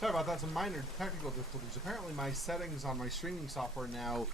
Sorry about that. Some minor technical difficulties. Apparently, my settings on my streaming software now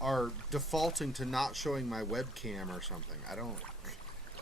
are defaulting to not showing my webcam or something.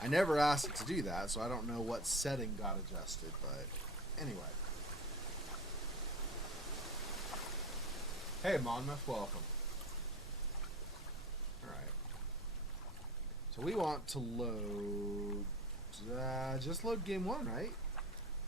I never asked it to do that, so I don't know what setting got adjusted. But anyway. Hey, Monmouth, welcome. Alright. So we want to load... just load game 1, right?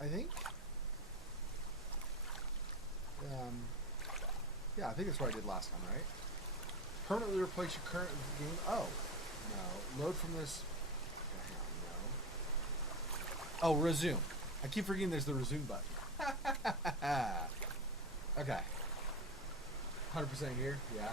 I think? Yeah, I think that's what I did last time, right? Permanently replace your current game... Oh. No. Load from this... No. Oh, resume. I keep forgetting there's the resume button. Okay. 100% here? Yeah.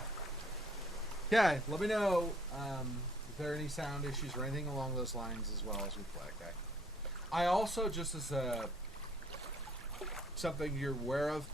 Okay, let me know if there are any sound issues or anything along those lines as well as we play, okay? I also, just as something you're aware of,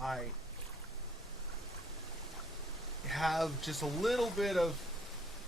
I have just a little bit of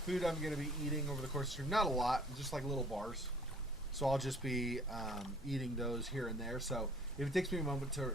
food I'm going to be eating over the course of the stream. Not a lot, just like little bars. So I'll just be eating those here and there. So if it takes me a moment to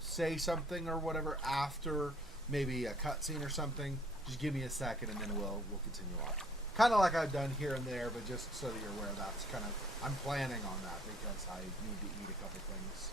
say something or whatever after maybe a cutscene or something, just give me a second and then we'll continue on. Kind of like I've done here and there, but just so that you're aware, that's kind of, I'm planning on that because I need to eat a couple things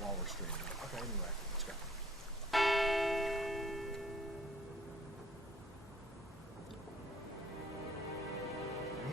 while we're streaming. Okay, anyway, let's go.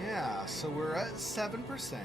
Yeah, so we're at 7%.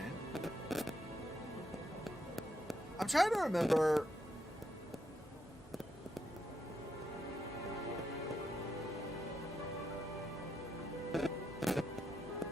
I'm trying to remember...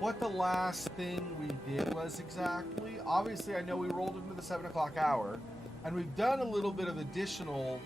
what the last thing we did was exactly. Obviously, I know we rolled into the 7 o'clock hour, and we've done a little bit of additional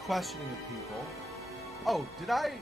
questioning of people. Oh, did I...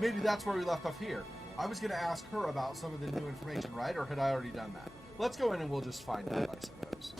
maybe that's where we left off here. I was going to ask her about some of the new information, right? Or had I already done that? Let's go in and we'll just find out, I suppose.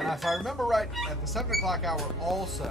And if I remember right, at the 7 o'clock hour also...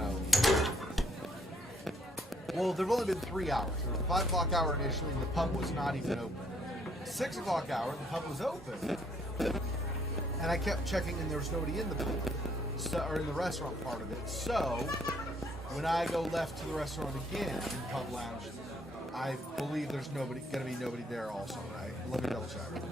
well, there have only been 3 hours. There was the 5 o'clock hour initially, and the pub was not even open. 6 o'clock hour, the pub was open, and I kept checking, and there was nobody in the pub, or in the restaurant part of it. So when I go left to the restaurant again in pub lounge, I believe there's going to be nobody there also, right? Let me double check.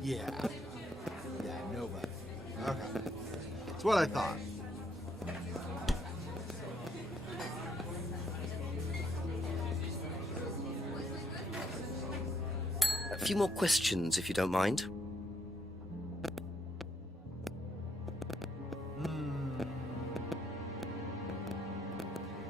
Yeah, nobody. Okay, that's what I thought. A few more questions, if you don't mind.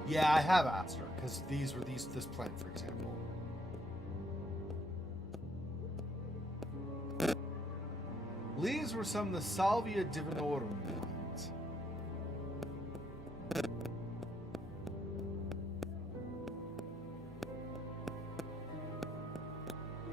Yeah, I have asked her, because this plant, for example. These were some of the Salvia Divinorum ones.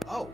Oh.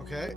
Okay.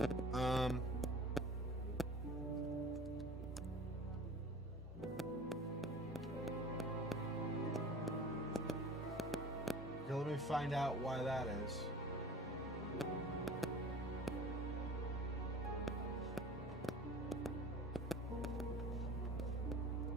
Okay, let me find out why that is.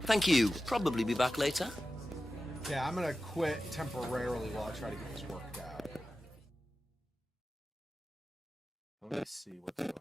Thank you. Probably be back later. Yeah, I'm gonna quit temporarily while I try to get this worked out. Let me see what's going on.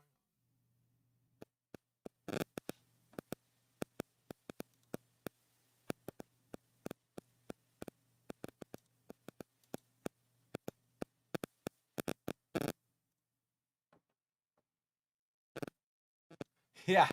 Yeah,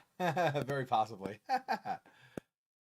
very possibly.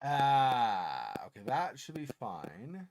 Okay, that should be fine.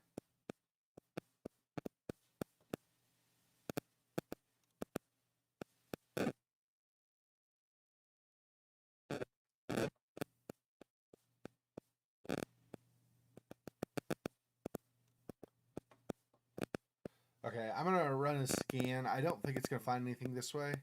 Okay, I'm gonna run a scan. I don't think it's gonna find anything this way,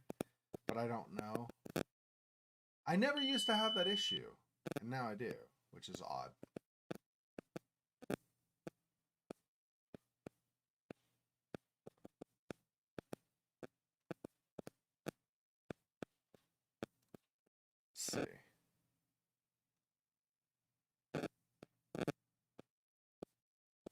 but I don't know. I never used to have that issue, and now I do, which is odd.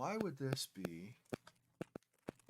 why would this be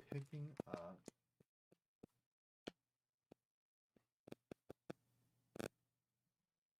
picking up?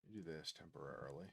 Do this temporarily.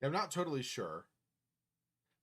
I'm not totally sure,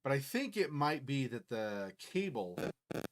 but I think it might be that the cable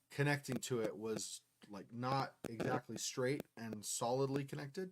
connecting to it was like not exactly straight and solidly connected.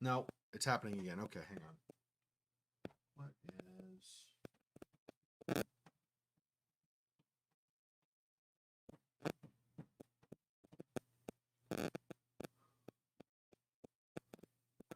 No, it's happening again. Okay, hang on. What is...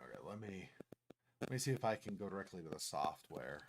Okay, let me see if I can go directly to the software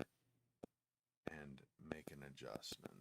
and make an adjustment.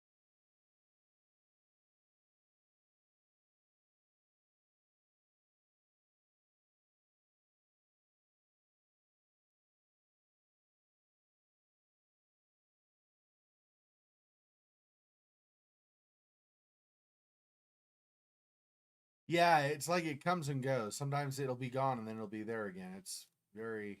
Yeah, it's like it comes and goes. Sometimes it'll be gone and then it'll be there again. It's very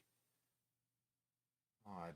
odd.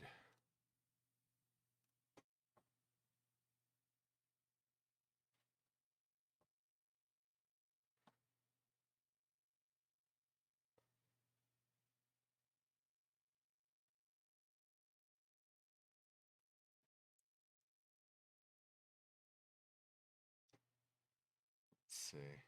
Let's see.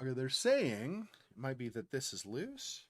Okay, they're saying it might be that this is loose,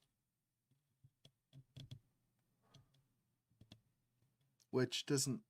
which doesn't,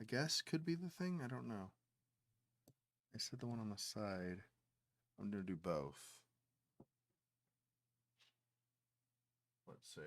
I guess, could be the thing. I don't know. I said the one on the side. I'm going to do both. Let's see.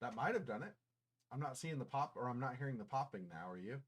That might have done it. I'm not seeing the pop, or I'm not hearing the popping now. Are you?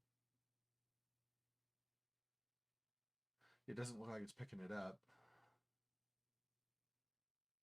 It doesn't look like it's picking it up.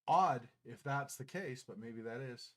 Odd if that's the case, but maybe that is.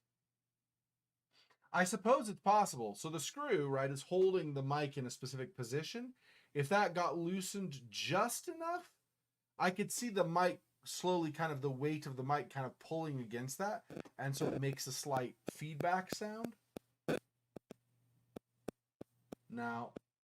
I suppose it's possible. So the screw, right, is holding the mic in a specific position. If that got loosened just enough, I could see the mic slowly, kind of the weight of the mic kind of pulling against that. And so it makes a slight feedback sound. Now,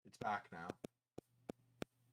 it's back now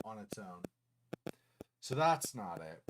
on its own. So that's not it.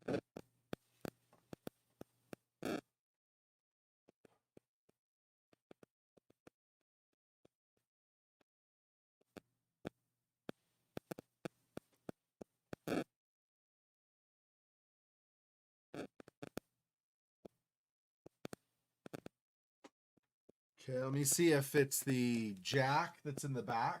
Okay, let me see if it's the jack that's in the back.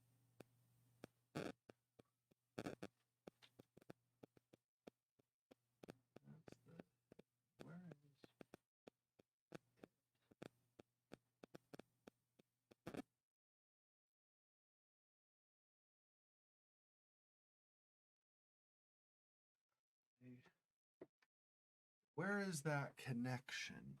where is that connection?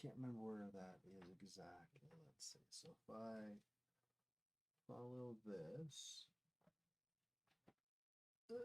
Can't remember where that is exactly. Let's see. So if I follow this, is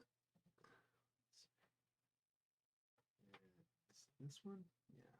this one? Yeah.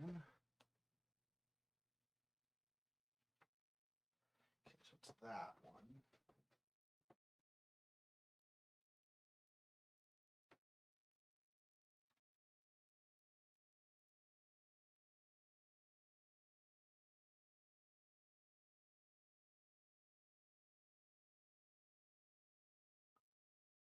Down. Okay, so it's that one.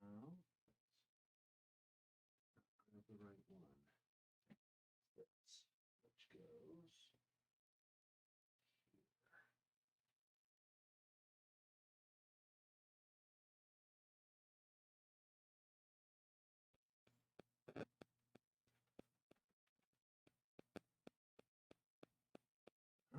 No, that's not the right one. This, which goes.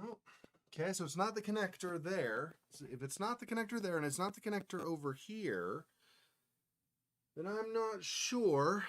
Oh, okay, so it's not the connector there. So if it's not the connector there and it's not the connector over here, then I'm not sure.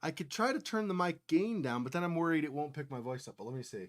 I could try to turn the mic gain down, but then I'm worried it won't pick my voice up. But let me see.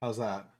How's that?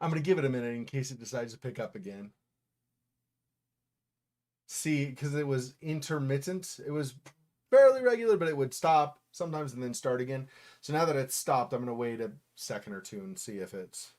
I'm going to give it a minute in case it decides to pick up again. See, because it was intermittent. It was fairly regular, but it would stop sometimes and then start again. So now that it's stopped, I'm going to wait a second or two and see if it's...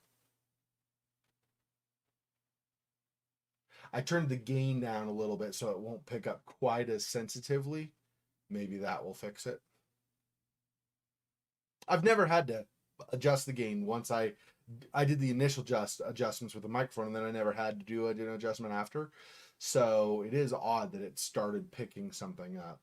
I turned the gain down a little bit so it won't pick up quite as sensitively. Maybe that will fix it. I've never had to adjust the gain once I did the initial adjustments with the microphone, and then I never had to do an adjustment after. So it is odd that it started picking something up.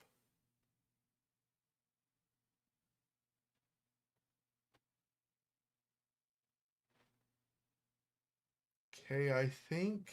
Okay, I think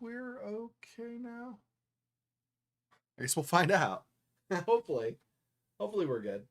we're okay now. I guess we'll find out. Hopefully we're good.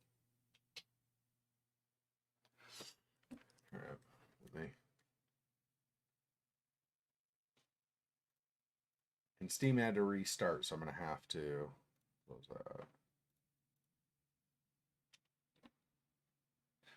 All right, let me. And Steam had to restart, so I'm gonna have to close that.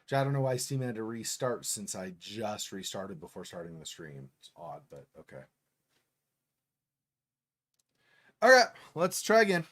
Which I don't know why Steam had to restart since I just restarted before starting the stream. It's odd, but okay. All right, let's try again.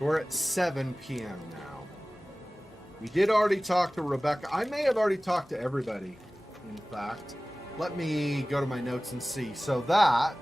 We're at 7 p.m. now. We did already talk to Rebecca. I may have already talked to everybody, in fact. Let me go to my notes and see. So that...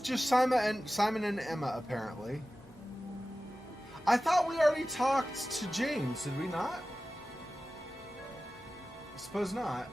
just Simon and Emma, apparently. I thought we already talked to James, did we not? I suppose not.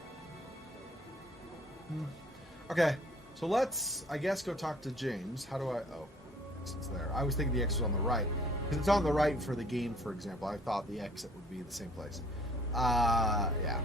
Okay. So let's, I guess, go talk to James. How do I... Oh, it's there. I was thinking the X was on the right. Because it's on the right for the game, for example. I thought the exit would be the same place. Yeah.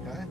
Okay.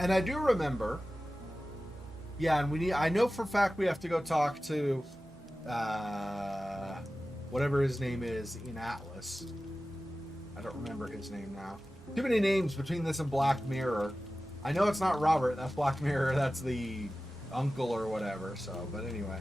And I do remember... Yeah, and I know for a fact we have to go talk to... whatever his name is in Atlas. I don't remember his name now. Too many names between this and Black Mirror. I know it's not Robert. That's Black Mirror. That's the uncle or whatever. So, but anyway.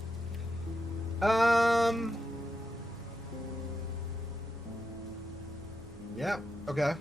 Yeah. Okay.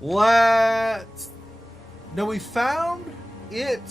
Let's. No, we found it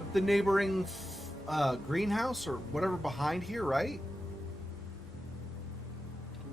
at the neighboring greenhouse or whatever behind here, right?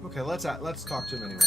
Okay, let's talk to him anyway.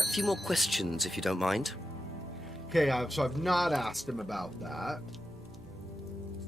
A few more questions, if you don't mind. Okay, so I've not asked him about that.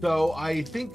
So I think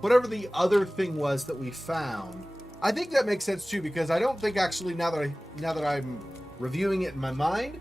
whatever the other thing was that we found, I think that makes sense too, because I don't think actually now that I'm reviewing it in my mind,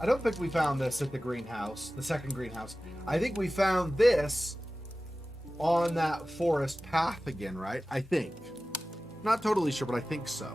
I don't think we found this at the greenhouse, the second greenhouse. I think we found this on that forest path again, right? I think. Not totally sure, but I think so.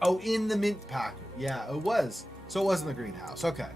Oh, in the mint packet. Yeah, it was. So it was in the greenhouse. Okay.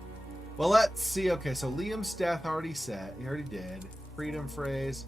Well, let's see. Okay, so Liam's death already set. He already did. Freedom phrase.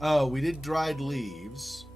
Oh, we did dried leaves.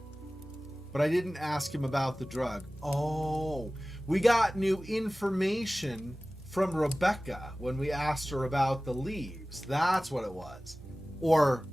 But I didn't ask him about the drug. Oh, we got new information from Rebecca when we asked her about the leaves. That's what it was. Or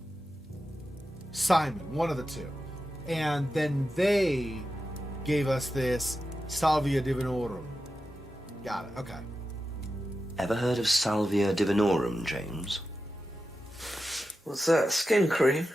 Simon, one of the two. And then they gave us this Salvia Divinorum. Got it, okay. Ever heard of Salvia Divinorum, James? What's that, skin cream?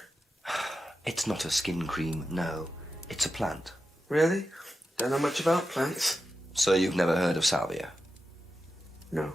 It's not a skin cream, no. It's a plant. Really? Don't know much about plants. So you've never heard of Salvia? No.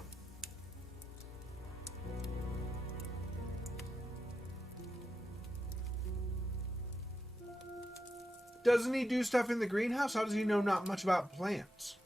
Doesn't he do stuff in the greenhouse? How does he know not much about plants?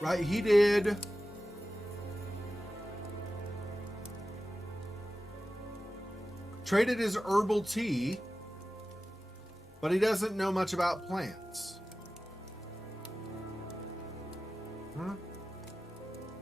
Right, he did. Traded his herbal tea, but he doesn't know much about plants. Huh?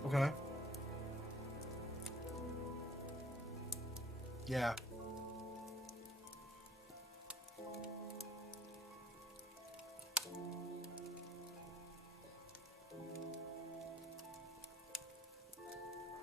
Okay. Yeah.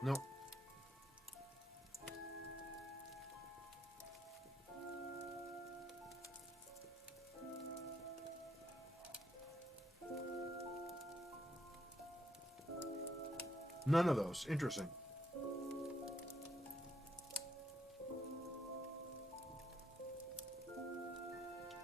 Nope. None of those. Interesting.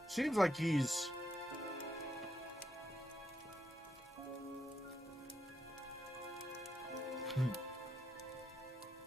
Seems like he's...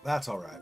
That's all right.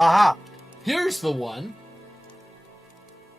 Aha! Here's the one.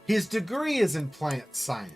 His degree is in plant science,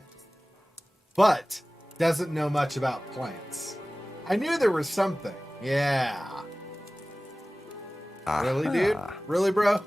but doesn't know much about plants. I knew there was something. Yeah. Really, dude? Really, bro?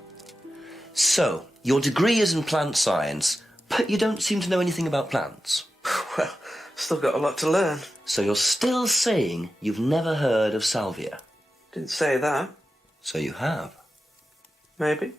So, your degree is in plant science, but you don't seem to know anything about plants. Well, still got a lot to learn. So you're still saying you've never heard of salvia? Didn't say that. So you have. Maybe.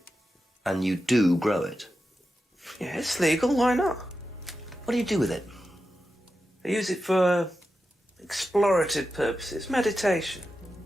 And you do grow it. Yeah, it's legal. Why not? What do you do with it? I use it for explorative purposes, meditation.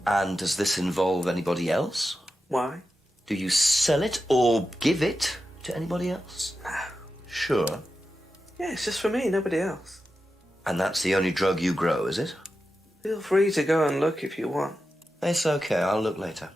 And does this involve anybody else? Why? Do you sell it or give it to anybody else? Sure. Yeah, it's just for me, nobody else. And that's the only drug you grow, is it? Feel free to go and look if you want. It's okay, I'll look later.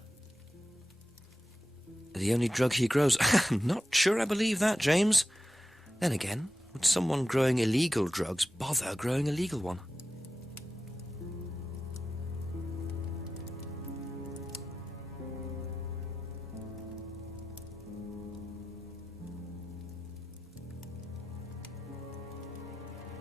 The only drug he grows? I'm not sure I believe that, James. Then again, would someone growing illegal drugs bother growing a legal one?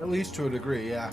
At least to a degree, yeah.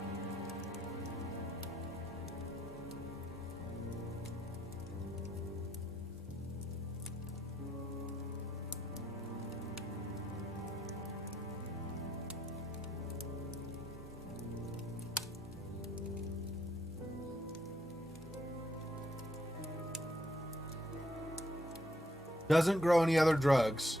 Doesn't grow any other drugs.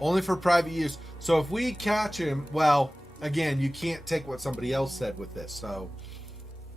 Only for private use. So if we catch him, well, again, you can't take what somebody else said with this. So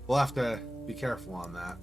we'll have to be careful on that.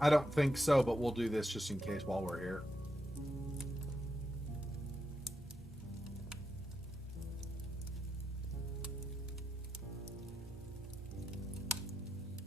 I don't think so, but we'll do this just in case while we're here.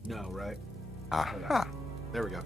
No, right? Aha. There we go.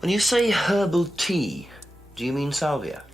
When you say herbal tea, do you mean salvia?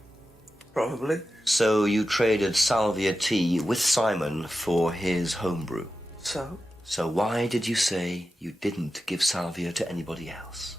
Probably. So you traded salvia tea with Simon for his homebrew. So? So why did you say you didn't give salvia to anybody else?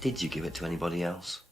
Did you give it to anybody else?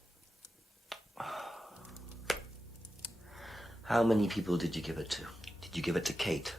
How many people did you give it to? Did you give it to Kate?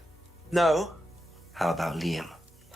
No. How about Liam?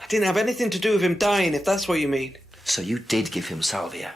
I didn't have anything to do with him dying, if that's what you mean. So you did give him salvia?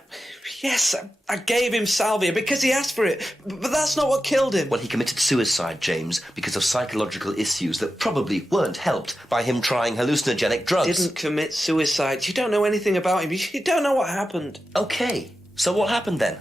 Yes, I gave him salvia because he asked for it, but that's not what killed him. Well, he committed suicide, James, because of psychological issues that probably weren't helped by him trying hallucinogenic drugs. Didn't commit suicide. You don't know anything about him. You don't know what happened. Okay, so what happened then?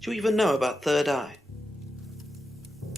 Do you even know about Third Eye?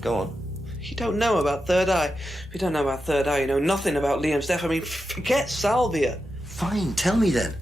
Go on. You don't know about Third Eye. If you don't know about Third Eye, you know nothing about Liam's death. I mean, forget salvia. Fine, tell me then.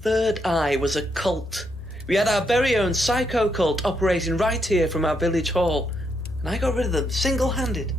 Third Eye was a cult. We had our very own psycho cult operating right here from our village hall. And I got rid of them, single-handed.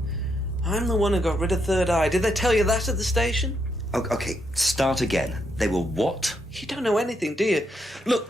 I'm the one who got rid of Third Eye. Did they tell you that at the station? Okay, start again. They were what? You don't know anything, do you? Look.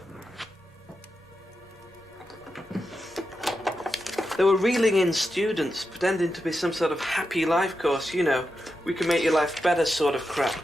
They were reeling in students, pretending to be some sort of happy life course, you know. We can make your life better sort of crap.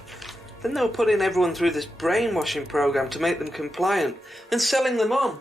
Then they were putting everyone through this brainwashing program to make them compliant, and selling them on.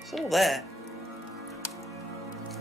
It's all there.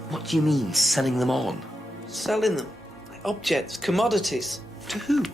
What do you mean, selling them on? Selling them. Like objects, commodities. To who? To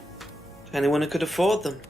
anyone who could afford them.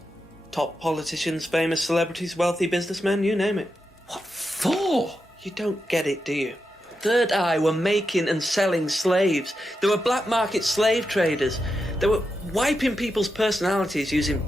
Top politicians, famous celebrities, wealthy businessmen, you name it. What for? You don't get it, do you? Third Eye were making and selling slaves. They were black market slave traders. They were wiping people's personalities using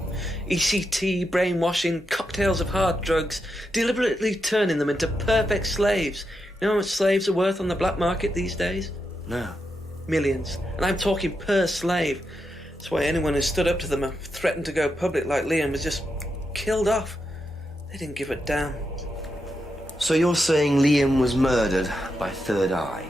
ECT, brainwashing, cocktails of hard drugs, deliberately turning them into perfect slaves. You know how much slaves are worth on the black market these days? No. Millions. And I'm talking per slave. That's why anyone who stood up to them and threatened to go public like Liam was just killed off. They didn't give a damn. So you're saying Liam was murdered by Third Eye?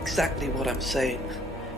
Exactly what I'm saying.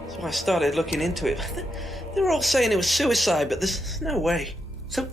That's why I started looking into it. They were all saying it was suicide, but there's no way. So,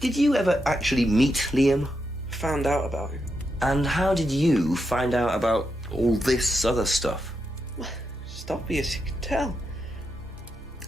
did you ever actually meet Liam? I found out about him. And how did you find out about all this other stuff? It's obvious, you can tell.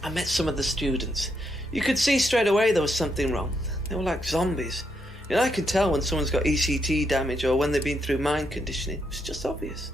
I met some of the students. You could see straight away there was something wrong. They were like zombies. You know, I can tell when someone's got ECT damage or when they've been through mind conditioning. It's just obvious.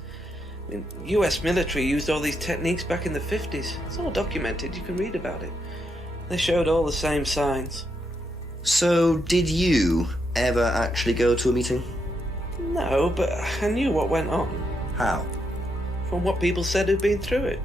I mean, US military used all these techniques back in the 50s. It's all documented, you can read about it. They showed all the same signs. So, did you ever actually go to a meeting? No, but I knew what went on. How? From what people said who'd been through it.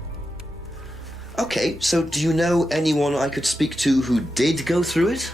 Okay, so do you know anyone I could speak to who did go through it?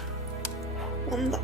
Well, no.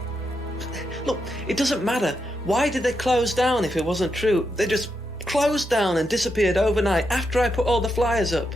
Look, it doesn't matter Why did they close down if it wasn't true? They just closed down and disappeared overnight after I put all the flyers up.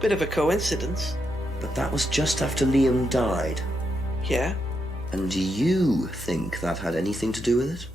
Bit of a coincidence. But that was just after Liam died. Yeah, And do you think that had anything to do with it?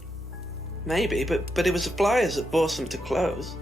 maybe, but it was the flyers that forced them to close.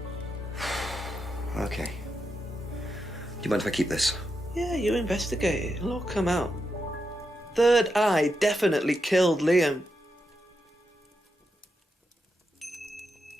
Okay. Do you mind if I keep this? Yeah, you investigate it. It'll all come out. Third Eye definitely killed Liam.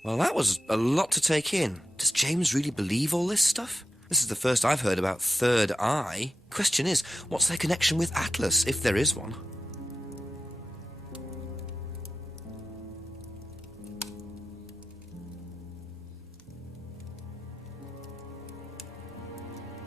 Well, that was a lot to take in. Does James really believe all this stuff? This is the first I've heard about Third Eye. Question is, what's their connection with Atlas, if there is one?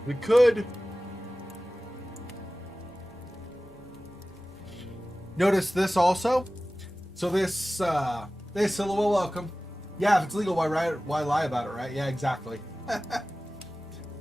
We could notice this also. So this Silhouette, welcome. Yeah, if it's legal, why lie about it, right? Yeah, exactly.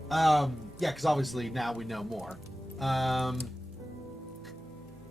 Yeah, because obviously now we know more.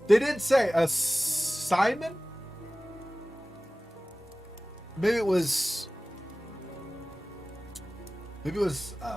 They did say Simon. Maybe it was.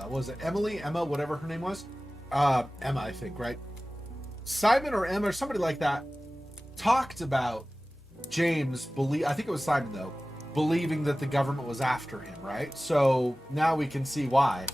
Was it Emma, whatever her name was? Emma, I think, right? Simon or Emma or somebody like that talked about James I think it was Simon though, believing that the government was after him, right? So now we can see why.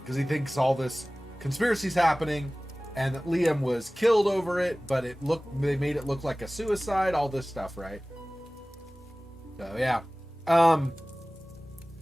Because he thinks all this conspiracy's happening and that Liam was killed over it, but they made it look like a suicide, all this stuff, right? So yeah.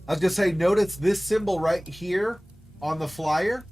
I was gonna say, notice this symbol right here on the flyer.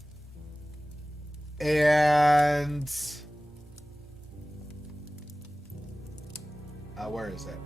And where is it?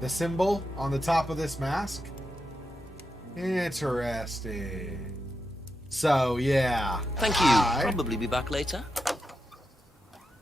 The symbol on the top of this mask. Interesting. So yeah. Thank you. Probably be back later.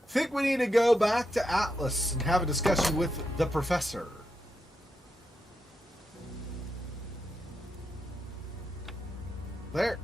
Think we need to go back to Atlas and have a discussion with the professor. There.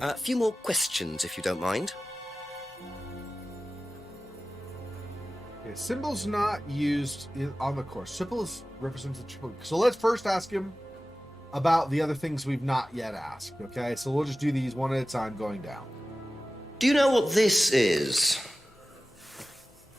A few more questions, if you don't mind. Okay, symbols not used on the course. Symbols represents the triple. So let's first ask him about the other things we've not yet asked. Okay, so we'll just do these one at a time, going down. Do you know what this is?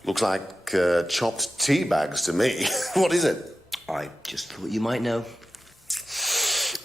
Looks like chopped tea bags to me. What is it? I just thought you might know.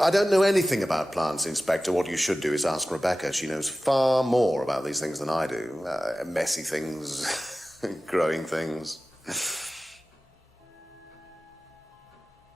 I don't know anything about plants, Inspector. What you should do is ask Rebecca. She knows far more about these things than I do. Messy things, growing things.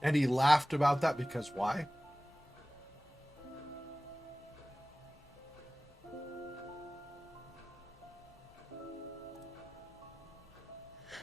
And he laughed about that because why?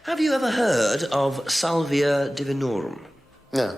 Have you ever heard of Salvia divinorum? Yeah.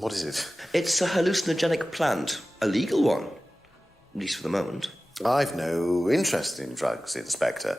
What is it? It's a hallucinogenic plant, a legal one, at least for the moment. I've no interest in drugs, Inspector.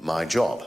My job.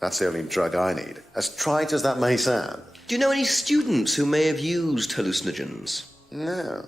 That's the only drug I need. As trite as that may sound. Do you know any students who may have used hallucinogens? No.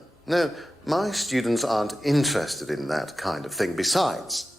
My students aren't interested in that kind of thing. Besides,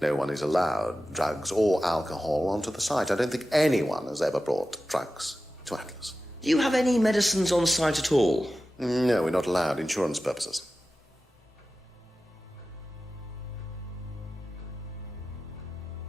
no one is allowed drugs or alcohol onto the site. I don't think anyone has ever brought drugs to Atlas. Do you have any medicines on site at all? No, we're not allowed. Insurance purposes.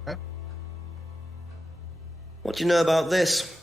Okay. What do you know about this?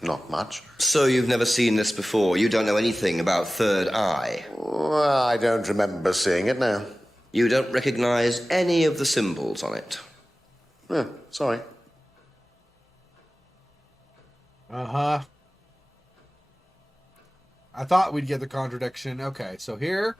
Not much. So you've never seen this before? You don't know anything about Third Eye? Well, I don't remember seeing it now. You don't recognize any of the symbols on it? Sorry. Uh-huh. I thought we'd get the contradiction. Okay, so here.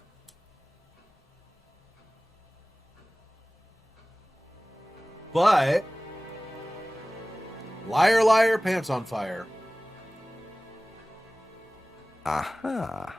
But liar, liar, pants on fire. Aha.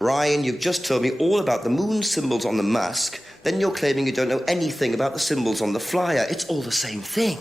Ryan, you've just told me all about the moon symbols on the mask, then you're claiming you don't know anything about the symbols on the flyer. It's all the same thing.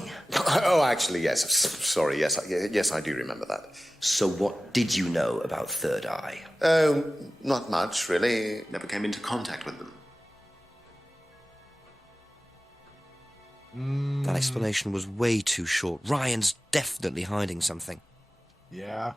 Oh, actually, yes. Sorry, yes, I do remember that. So what did you know about Third Eye? Oh, not much, really. Never came into contact with them. That explanation was way too short. Ryan's definitely hiding something. Yeah.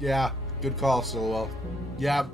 Yeah, good call, Silwell. Yeah.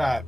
Okay.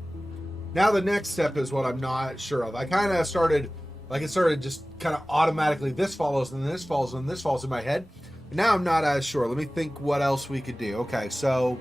Now the next step is what I'm not sure of. I kind of started, like it started just kind of automatically, this follows and this follows and this falls in my head. Now I'm not as sure. Let me think what else we could do. Okay, so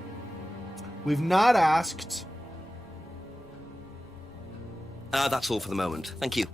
we've not asked. That's all for the moment. Thank you.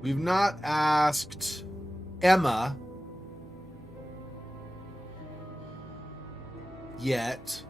We've not asked Emma yet.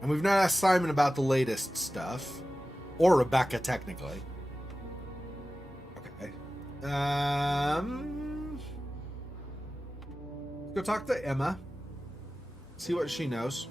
And we've not asked Simon about the latest stuff. Or Rebecca, technically. Okay. Let's go talk to Emma. See what she knows.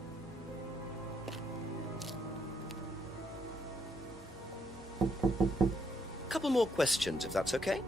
Couple more questions, if that's okay.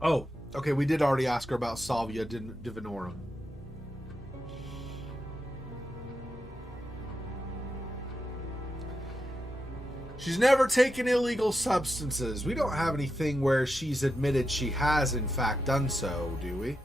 Oh, okay, we did already ask her about Salvia Divinorum. She's never taken illegal substances. We don't have anything where she's admitted she has, in fact, done so, do we?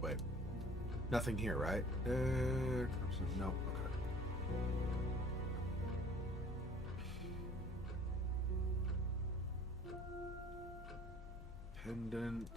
Wait. Nothing here, right? No. Okay. Pendant.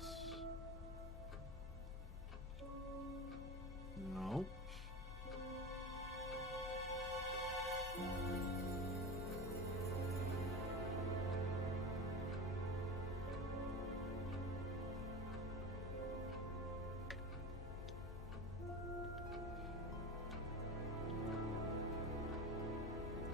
No.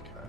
Okay.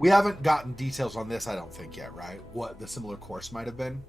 We haven't gotten details on this, I don't think, yet, right? What the similar course might have been.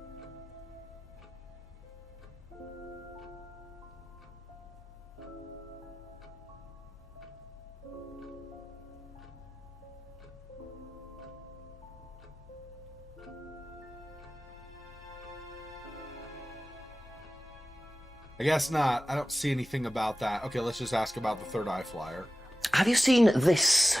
I guess not. I don't see anything about that. Okay, let's just ask about the Third Eye flyer. Have you seen this?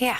Yeah.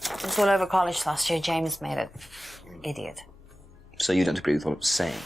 It was all over college last year. James made it. Idiot. So you don't agree with what I'm saying?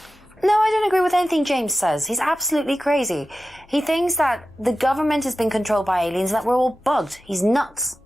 No, I don't agree with anything James says. He's absolutely crazy. He thinks that the government has been controlled by aliens and that we're all bugged. He's nuts.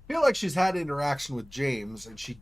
I feel like she's had interaction with James, and she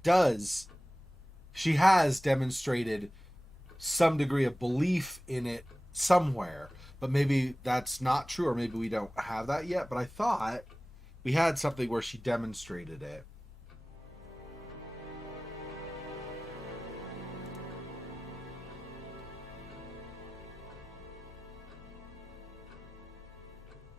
has demonstrated some degree of belief in it somewhere. But maybe that's not true, or maybe we don't have that yet. But I thought we had something where she demonstrated it.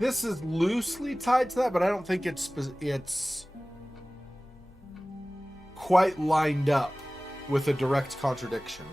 This is loosely tied to that, but I don't think it's quite lined up with a direct contradiction.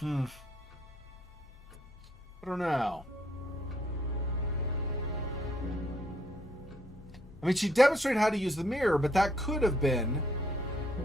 I don't know. I mean, she demonstrated how to use the mirror, but that could have been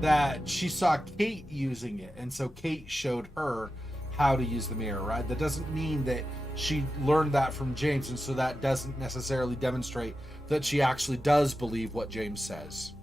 that she saw Kate using it, and so Kate showed her how to use the mirror, right? That doesn't mean that she learned that from James, and so that doesn't necessarily demonstrate that she actually does believe what James says,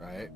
right?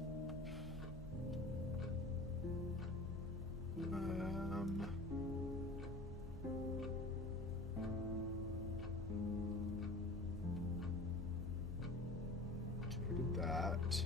Did that.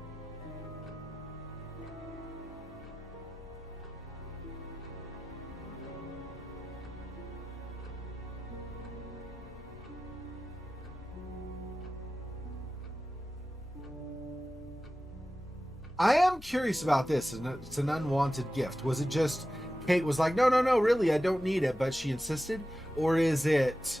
I am curious about this. It's an unwanted gift. Was it just Kate was like, no, really, I don't need it, but she insisted? Or is it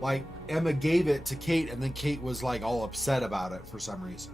like Emma gave it to Kate and then Kate was like all upset about it for some reason?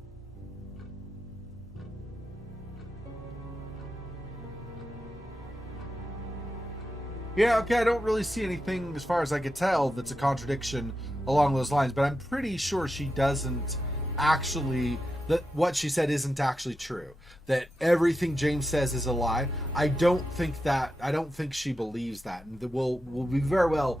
Yeah, okay, I don't really see anything, as far as I could tell, that's a contradiction along those lines, but I'm pretty sure she doesn't actually, that what she said isn't actually true. That everything James says is a lie. I don't think she believes that. And we'll be very well,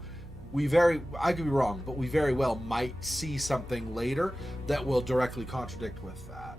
I could be wrong, but we very well might see something later that will directly contradict with that.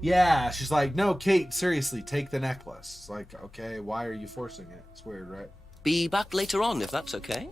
Yeah, she's like, no, Kate, seriously, take the necklace. It's like, okay, why are you forcing it? It's weird, right? Be back later on, if that's okay.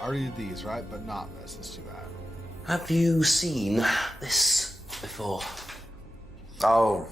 I already did these, right? But not this. Let's do that. Have you seen this before? Oh,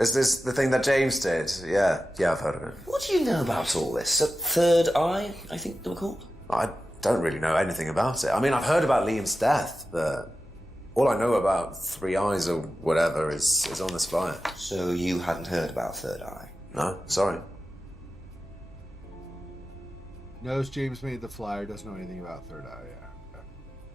is this the thing that James did? Yeah, I've heard of it. What do you know about all this? A third eye, I think they were called? I don't really know anything about it. I mean, I've heard about Liam's death, but all I know about Three Eyes or whatever is on this flyer. So you hadn't heard about Third Eye? No, sorry. Knows James made the flyer, doesn't know anything about Third Eye, yeah. Okay.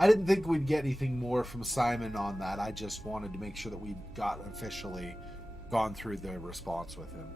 I didn't think we'd get anything more from Simon on that. I just wanted to make sure that we got officially gone through the response with him.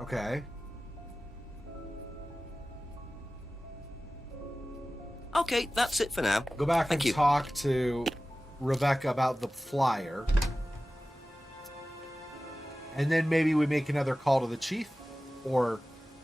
Okay. Okay, that's it for now. Go back Thank and you. talk to Rebecca about the flyer. And then maybe we make another call to the chief. Or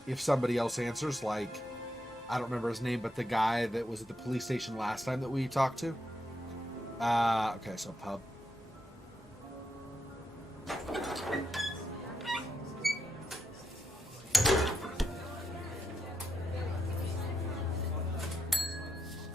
if somebody else answers, like, I don't remember his name, but the guy that was at the police station last time that we talked to. Okay, so pub.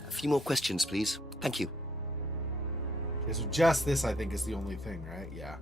A few more questions, please. Thank you. Okay, so just this, I think, is the only thing, right? Yeah.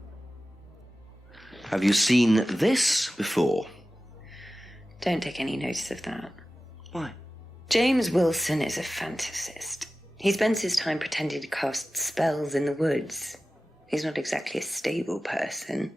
Have you seen this before? Don't take any notice of that. Why? James Wilson is a fantasist. He spends his time pretending to cast spells in the woods. He's not exactly a stable person.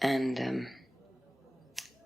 And,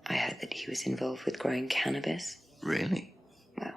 I heard that he was involved with growing cannabis. Really? Well,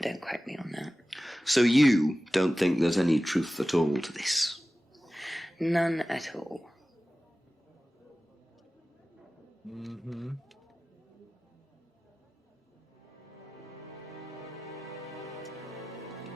don't quote me on that. So you don't think there's any truth at all to this? None at all. Mm-hmm.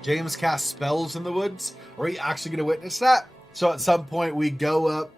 James casts spells in the woods. Are we actually going to witness that? So at some point we go up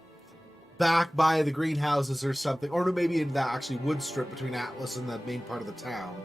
back by the greenhouses or something, or maybe in that actually wood strip between Atlas and the main part of the town.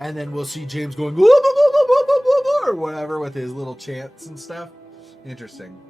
And then we'll see James going, "Woo, woo, woo, woo, woo, woo, woo," or whatever with his little chants and stuff. Interesting.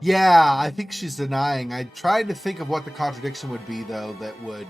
Yeah, I think she's denying. I tried to think of what the contradiction would be, though, that would...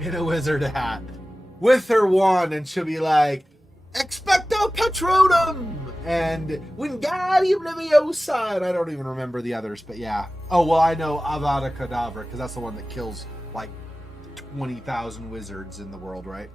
in a wizard hat with her wand, and she'll be like, "Expecto Patronum!" and Wingardium Leviosa, and I don't even remember the others, but yeah. Oh, well, I know Avada Kedavra, because that's the one that kills, like, 20,000 wizards in the world, right?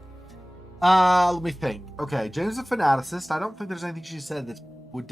Let me think. Okay, James is a fanaticist. I don't think there's anything she said that would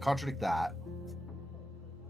contradict that.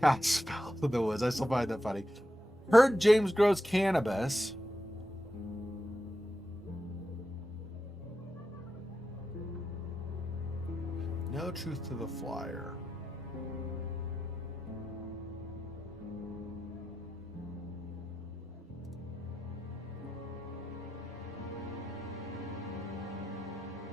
Cast spells in the woods. I still find that funny. Heard James grows cannabis. No truth to the flyer.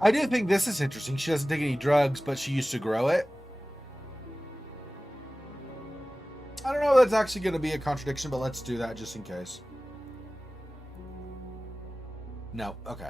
I do think this is interesting. She doesn't take any drugs, but she used to grow it. I don't know if that's actually going to be a contradiction, but let's do that just in case. No. Okay.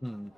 Hmm.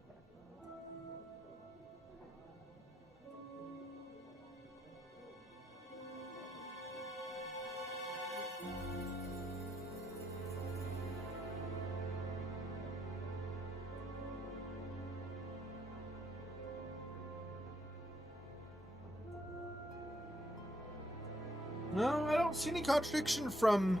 No, I don't see any contradiction from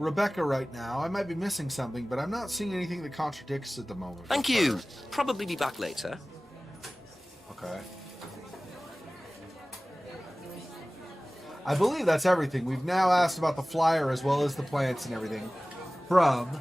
Rebecca right now. I might be missing something, but I'm not seeing anything that contradicts at the moment. Thank you. Probably be back later. Okay. I believe that's everything. We've now asked about the flyer as well as the plants and everything from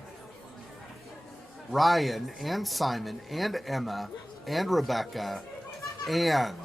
Ryan and Simon and Emma and Rebecca and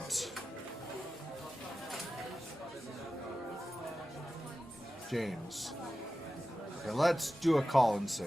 James. Okay, let's do a call and see.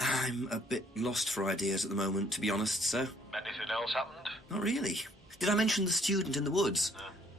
I'm a bit lost for ideas at the moment, to be honest, sir. Anything else happened? Not really. Did I mention the student in the woods?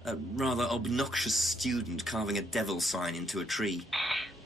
No. A rather obnoxious student carving a devil sign into a tree.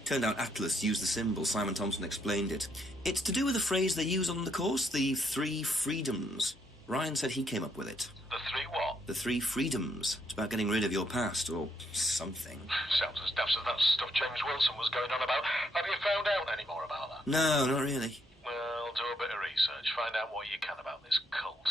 Turned out Atlas used the symbol. Simon Thompson explained it. It's to do with a phrase they use on the course, the 3 freedoms. Ryan said he came up with it. The 3 what? The 3 freedoms. It's about getting rid of your past, or something. Sounds as daft as that stuff James Wilson was going on about. Have you found out any more about that? No, not really. Well, do a bit of research. Find out what you can about this cult.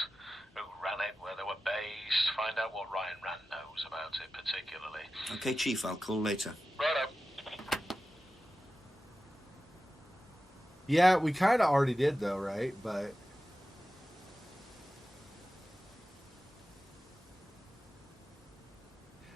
Who ran it, where they were based. Find out what Ryan Rand knows about it particularly. Okay, Chief, I'll call later. Righto. Yeah, we kind of already did, though, right? But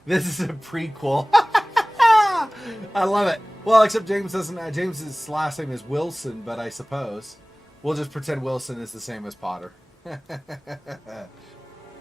this is a prequel. I love it. Well, except James doesn't. James's last name is Wilson, but I suppose we'll just pretend Wilson is the same as Potter.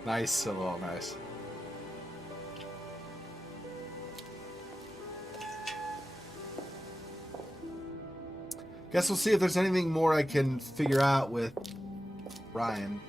Nice, a little nice. Guess we'll see if there's anything more I can figure out with Ryan.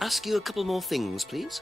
Ask you a couple more things, please.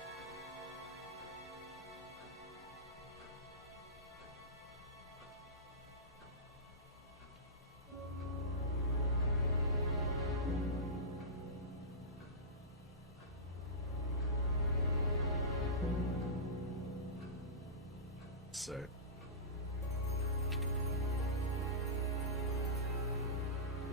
So.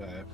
Okay.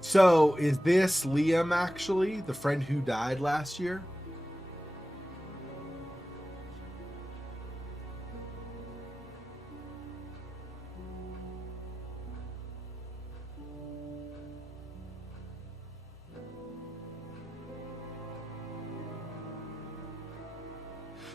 So, is this Liam actually, the friend who died last year?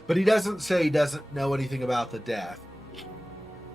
But he doesn't say he doesn't know anything about the death.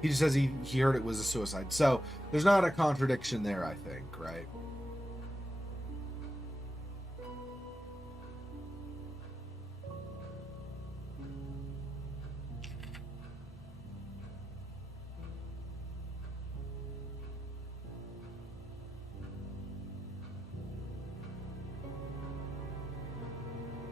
He just says he heard it was a suicide. So, there's not a contradiction there, I think, right?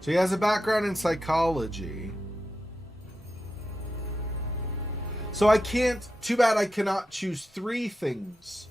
So he has a background in psychology. So I can't, too bad I cannot choose 3 things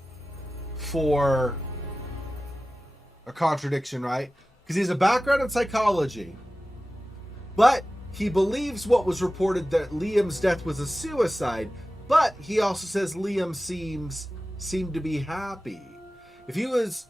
for a contradiction, right? Because he has a background in psychology, but he believes what was reported that Liam's death was a suicide, but he also says Liam seemed to be happy. If he was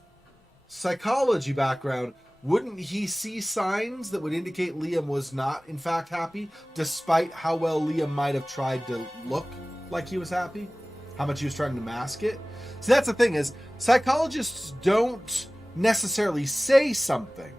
psychology background, wouldn't he see signs that would indicate Liam was not, in fact, happy, despite how well Liam might have tried to look like he was happy? How much he was trying to mask it? So that's the thing, is psychologists don't necessarily say something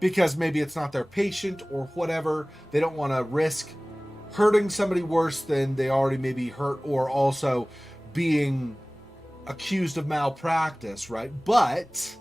because maybe it's not their patient or whatever. They don't want to risk hurting somebody worse than they already may be hurt, or also being accused of malpractice, right? But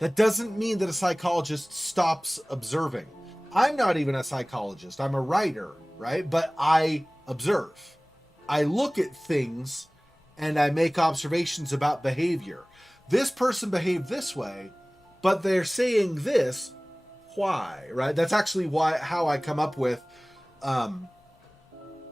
that doesn't mean that a psychologist stops observing. I'm not even a psychologist. I'm a writer, right? But I observe. I look at things and I make observations about behavior. This person behaved this way, but they're saying this. Why, right? That's actually how I come up with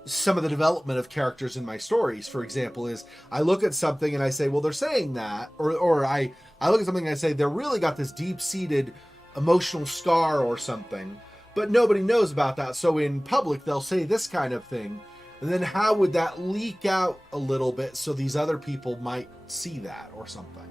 some of the development of characters in my stories. For example, is I look at something and I say, well, they're saying that, or I look at something and I say, they're really got this deep-seated emotional scar or something, but nobody knows about that. So in public, they'll say this kind of thing. And then how would that leak out a little bit so these other people might see that or something?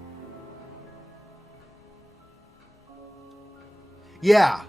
Yeah.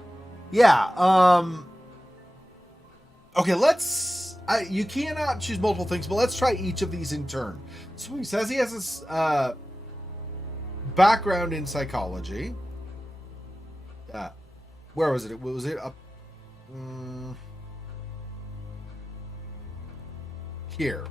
Okay, you cannot choose multiple things, but let's try each of these in turn. So he says he has this background in psychology. Where was it? Was it up here?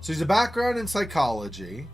So he's a background in psychology.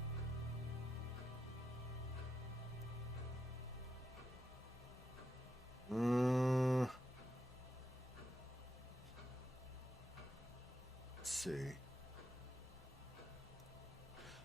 Let's see.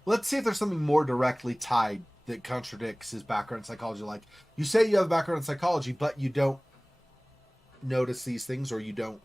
Let's see if there's something more directly tied that contradicts his background in psychology. Like, you say you have a background in psychology, but you don't notice these things, or you don't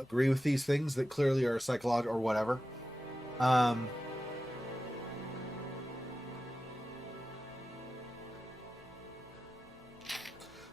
agree with these things that clearly are psychological or whatever.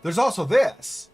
There's also this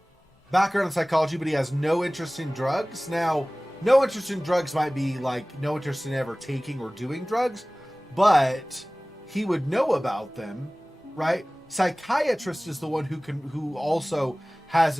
background in psychology, but he has no interest in drugs. Now, no interest in drugs might be like no interest in ever taking or doing drugs, but he would know about them, right? Psychiatrist is the one who also has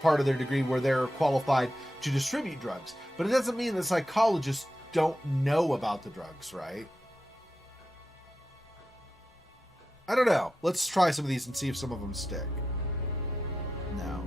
part of their degree where they're qualified to distribute drugs. But it doesn't mean that psychologists don't know about the drugs, right? I don't know. Let's try some of these and see if some of them stick. No.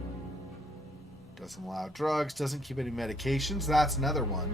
Doesn't allow drugs, doesn't keep any medications. That's another one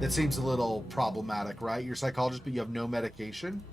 that seems a little problematic, right? You're a psychologist, but you have no medication.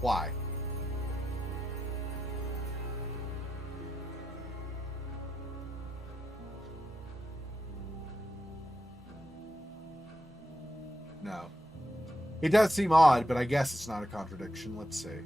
Why? No. It does seem odd, but I guess it's not a contradiction. Let's see.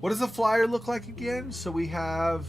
What does the flyer look like again? So we have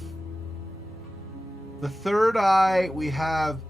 the third eye. We have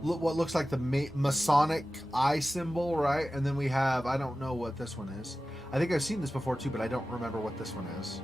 what looks like the Masonic eye symbol, right? And then we have, I don't know what this one is. I think I've seen this before too, but I don't remember what this one is.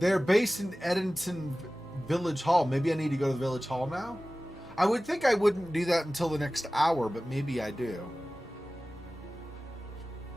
They're based in Edenton Village Hall. Maybe I need to go to the Village Hall now? I would think I wouldn't do that until the next hour, but maybe I do.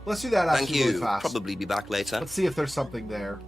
Let's do that Thank actually you. really fast. Probably be back later. Let's see if there's something there.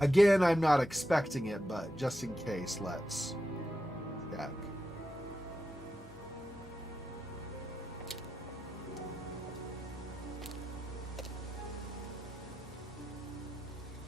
Again, I'm not expecting it, but just in case, let's check.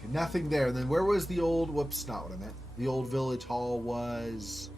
Nothing there. And then where was the old, whoops, not what I meant. The old village hall was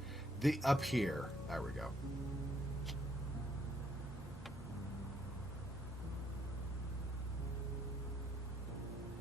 up here. There we go.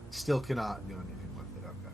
Still cannot do anything with it. Okay.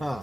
Huh.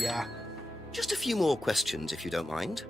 Yeah. Just a few more questions, if you don't mind.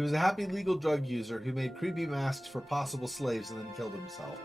He was a happy legal drug user who made creepy masks for possible slaves and then killed himself.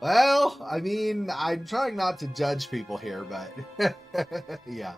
Well, I mean, I'm trying not to judge people here, but yeah.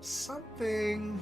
Something.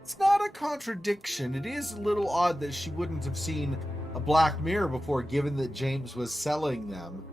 It's not a contradiction. It is a little odd that she wouldn't have seen a black mirror before, given that James was selling them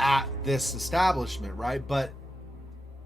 at this establishment, right? But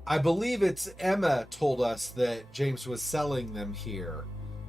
I believe it's Emma told us that James was selling them here,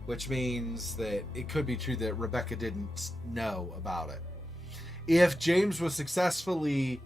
which means that it could be true that Rebecca didn't know about it. If James was successfully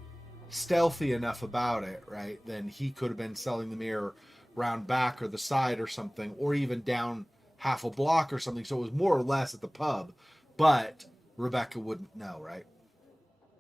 stealthy enough about it, right, then he could have been selling the mirror round back or the side or something, or even down half a block or something, so it was more or less at the pub, but Rebecca wouldn't know, right?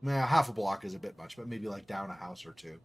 Nah, half a block is a bit much, but maybe like down a house or two.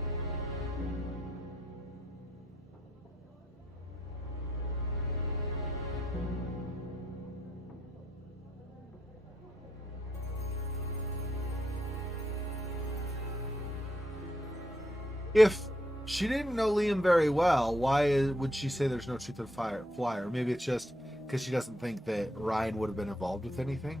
If she didn't know Liam very well, why would she say there's no truth to the flyer? Maybe it's just because she doesn't think that Ryan would have been involved with anything.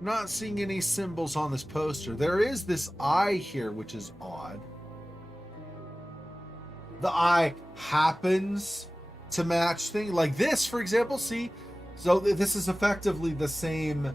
Not seeing any symbols on this poster. There is this eye here, which is odd. The eye happens to match things. Like this, for example, see? So this is effectively the same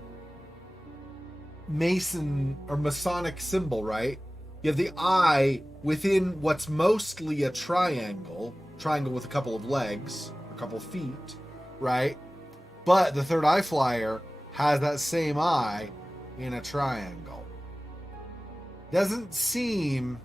Mason or Masonic symbol, right? You have the eye within what's mostly a triangle with a couple of legs, a couple of feet, right? But the third eye flyer has that same eye in a triangle. Doesn't seem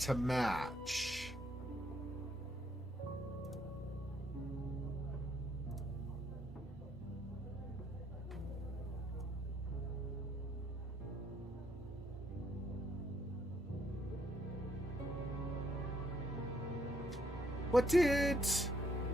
to match. What did...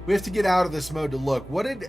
We have to get out of this mode to look. What did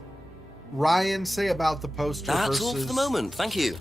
Ryan say about the poster That's versus... all for the moment, thank you.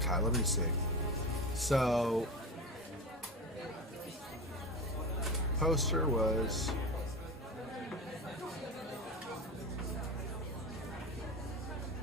Okay, let me see. So... Poster was...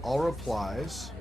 All replies.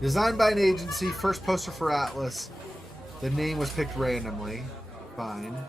Designed by an agency, first poster for Atlas. The name was picked randomly. Fine.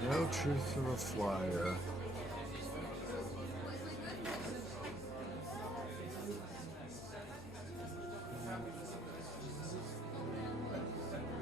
No truth to the flyer.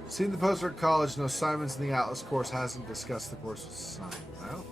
Seen the poster at college. No assignments in the Atlas course. Hasn't discussed the course assignment. I don't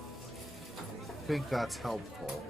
think that's helpful.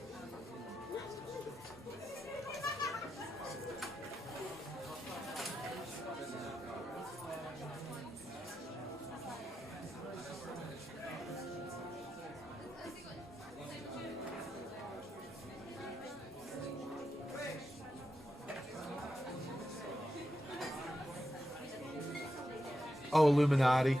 Oh, Illuminati.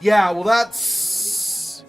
Yeah, well, that's...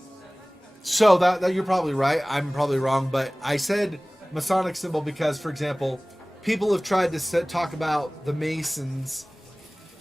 So, that you're probably right. I'm probably wrong, but I said Masonic symbol because, for example, people have tried to talk about the Masons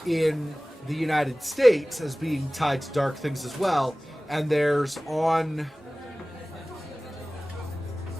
in the United States as being tied to dark things as well. And there's on...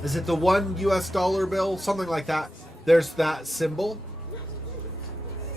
Is it the $1 US bill? Something like that. There's that symbol.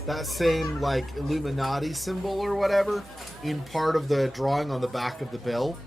That same, like, Illuminati symbol or whatever in part of the drawing on the back of the bill.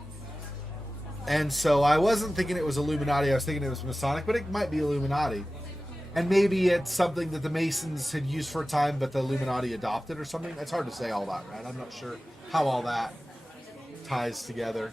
And so I wasn't thinking it was Illuminati. I was thinking it was Masonic, but it might be Illuminati. And maybe it's something that the Masons had used for a time, but the Illuminati adopted or something. It's hard to say all that, right? I'm not sure how all that ties together.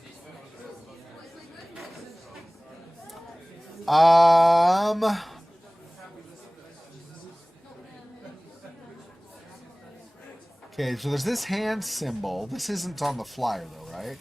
Okay, so there's this hand symbol. This isn't on the flyer, though, right?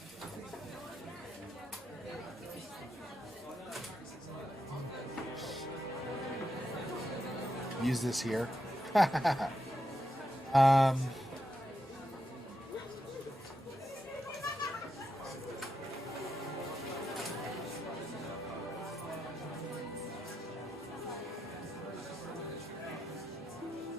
Use this here.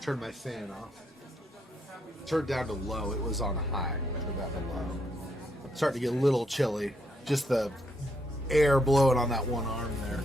Turn my fan off. Turn down to low. It was on a high. Turn that to low. It's starting to get a little chilly. Just the air blowing on that one arm there.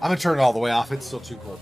I'm gonna turn it all the way off. It's still too cold.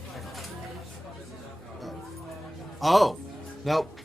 Oh, nope.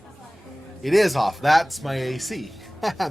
It is off. That's my AC.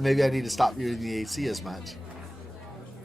Maybe I need to stop using the AC as much.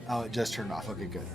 Oh, it just turned off. Okay, good.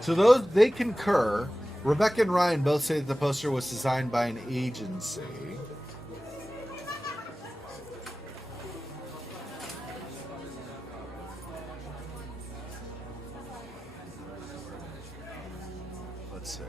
So those, they concur. Rebecca and Ryan both say that the poster was designed by an agency. Let's see.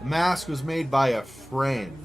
The mask was made by a friend.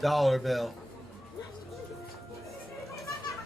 Dollar bill.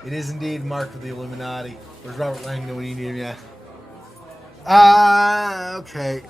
It is indeed marked with the Illuminati. Where's Robert Langdon when you need him? Yeah. Okay.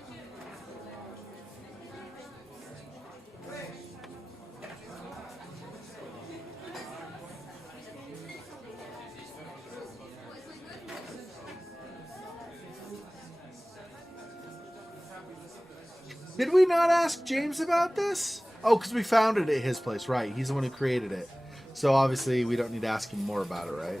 Did we not ask James about this? Oh, because we found it at his place, right? He's the one who created it. So obviously we don't need to ask him more about it, right?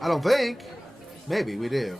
I don't think. Maybe we do.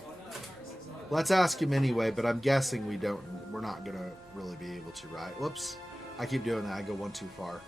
Let's ask him anyway, but I'm guessing we're not going to really be able to, right? Whoops. I keep doing that. I go one too far.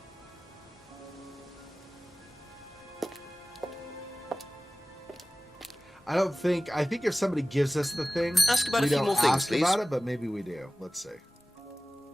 I think if somebody gives us the thing, Ask about we a few don't more things, ask please. about it, but maybe we do. Let's see.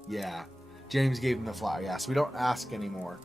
Yeah. James gave him the flower. Yeah, so we don't ask anymore.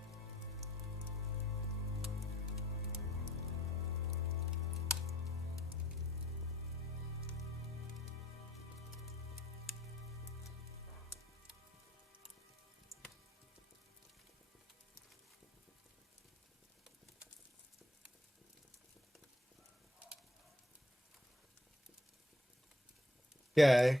Okay.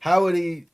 How would he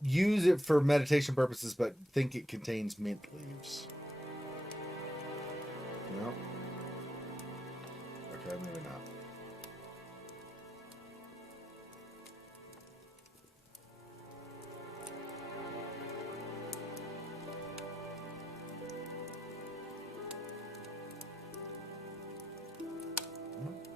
use it for meditation purposes but think it contains mint leaves? No. Okay, maybe not.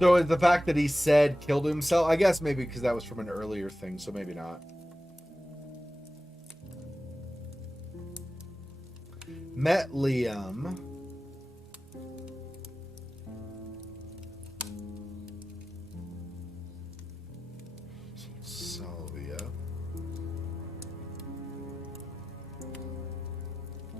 So the fact that he said killed himself, I guess maybe because that was from an earlier thing, so maybe not. Met Liam. Salvia.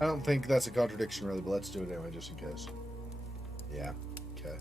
I don't think that's a contradiction really, but let's do it anyway just in case. Yeah. Okay.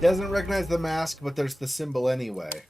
Doesn't recognize the mask, but there's the symbol anyway.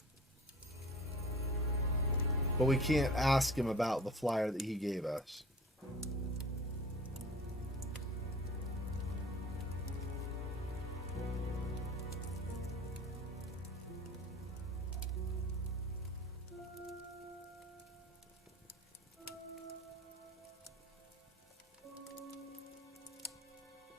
But we can't ask him about the flyer that he gave us.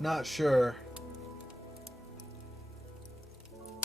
Not sure.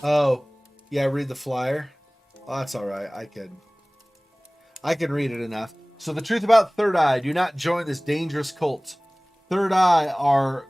Oh, yeah, read the flyer. Oh, that's all right. I can read it enough. So the truth about Third Eye: do not join this dangerous cult. Third Eye are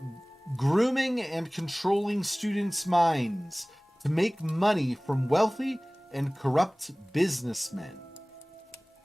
grooming and controlling students' minds to make money from wealthy and corrupt businessmen.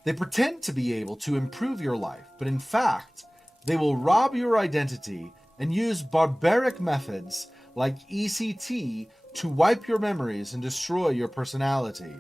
They pretend to be able to improve your life, but in fact, they will rob your identity and use barbaric methods like ECT to wipe your memories and destroy your personality.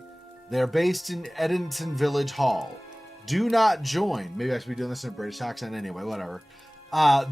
They are based in Edenton Village Hall. Do not join. Maybe I should be doing this in a British accent anyway, whatever.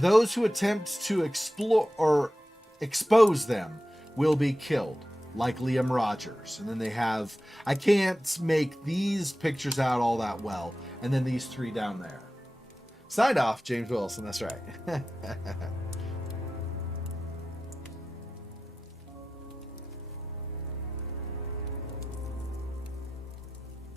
Those who attempt to explore or expose them will be killed, like Liam Rogers. And then they have, I can't make these pictures out all that well, and then these three down there. Signed off, James Wilson, that's right.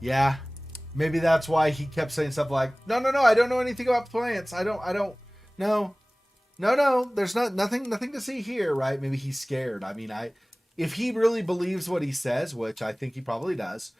Yeah, maybe that's why he kept saying stuff like, no, I don't know anything about plants. I don't, no, there's nothing to see here, right? Maybe he's scared. I mean, if he really believes what he says, which I think he probably does,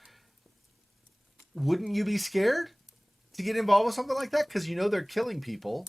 wouldn't you be scared to get involved with something like that? Because you know they're killing people.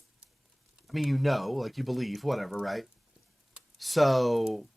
I mean, you know, like you believe, whatever, right? So,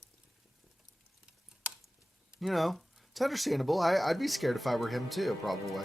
you know, it's understandable. I'd be scared if I were him too, probably.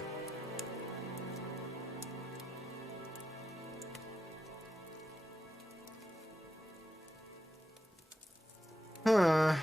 Huh.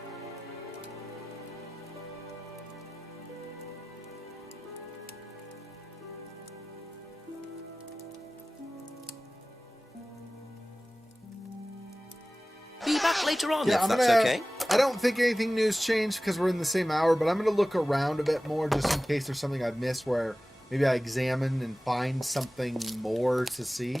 Be back later on Yeah, if that's okay. I don't think anything new's changed because we're in the same hour, but I'm going to look around a bit more just in case there's something I've missed where maybe I examine and find something more to see.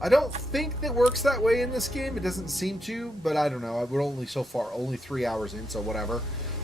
I don't think that works that way in this game. It doesn't seem to, but I don't know. We're only so far, only 3 hours in, so whatever.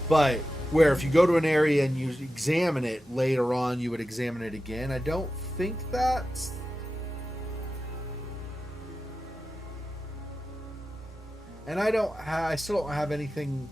But where if you go to an area and you examine it later on, you would examine it again. I don't think that's... And I still don't have anything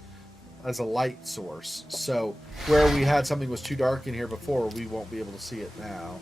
as a light source. So where we had something was too dark in here before, we won't be able to see it now.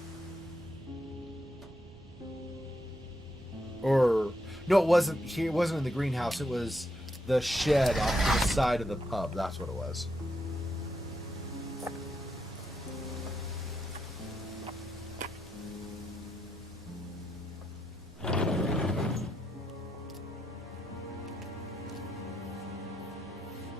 Or no, it wasn't here. It wasn't in the greenhouse. It was the shed off to the side of the pub. That's what it was.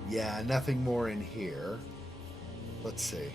Yeah, nothing more in here. Let's see.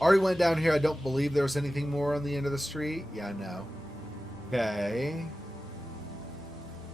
Already went down here. I don't believe there was anything more on the end of the street. Yeah, no. Okay.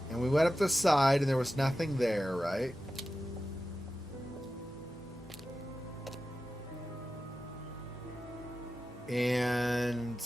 And we went up the side and there was nothing there, right? And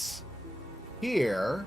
here...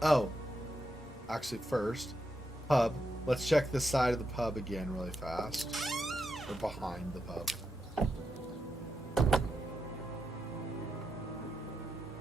Oh. Actually, first, pub. Let's check the side of the pub again really fast. Or behind the pub.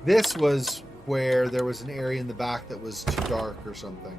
This was where there was an area in the back that was too dark or something.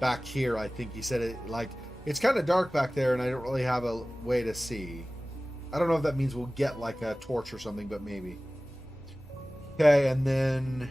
Back here, I think he said it, like, it's kind of dark back there and I don't really have a way to see. I don't know if that means we'll get like a torch or something, but maybe. Okay, and then...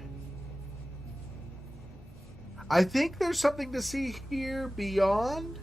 I think there's something to see here beyond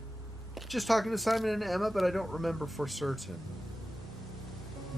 just talking to Simon and Emma, but I don't remember for certain.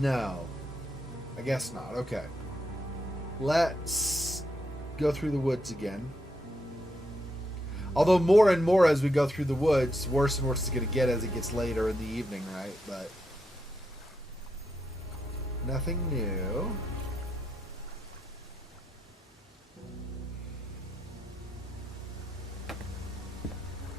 No. I guess not. Okay. Let's go through the woods again. Although more and more as we go through the woods, worse and worse it's going to get as it gets later in the evening, right? But nothing new.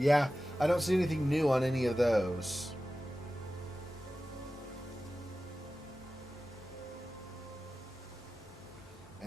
Yeah, I don't see anything new on any of those.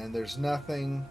And there's nothing...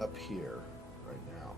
up here right now.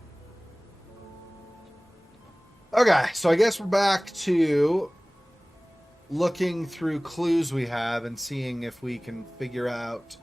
Okay, so I guess we're back to looking through clues we have and seeing if we can figure out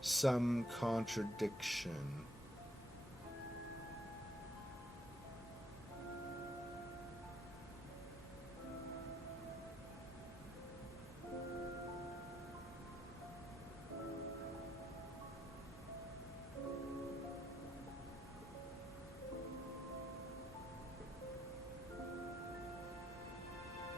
some contradiction.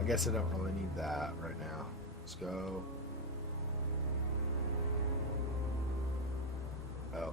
I guess I don't really need that right now. Let's go.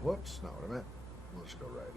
Whoops, not what I meant. We'll just go right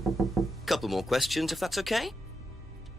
again. Couple more questions, if that's okay?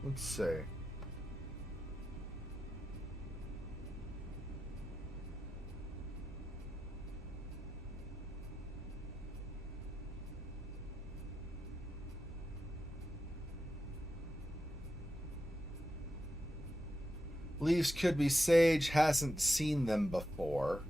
Let's see. Leaves could be sage, hasn't seen them before.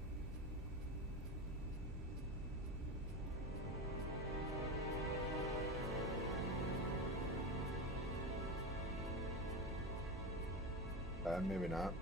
Maybe not.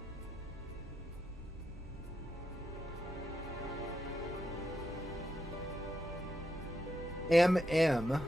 M.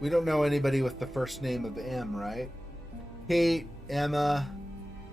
We don't know anybody with the first name of M, right? Kate, Emma,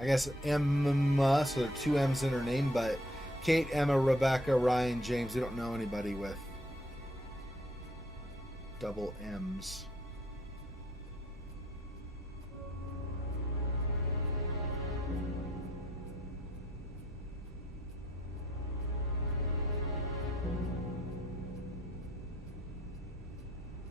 I guess Emma, so there are two M's in her name, but Kate, Emma, Rebecca, Ryan, James, we don't know anybody with double M's.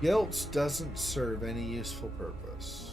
Guilt doesn't serve any useful purpose.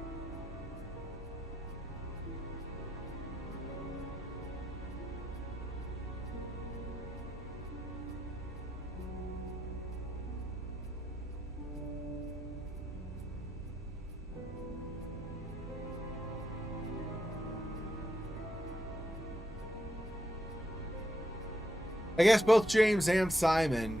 I guess both James and Simon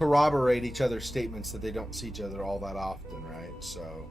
corroborate each other's statements that they don't see each other all that often, right? So...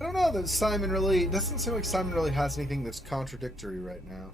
I don't know that Simon really... doesn't seem like Simon really has anything that's contradictory right now.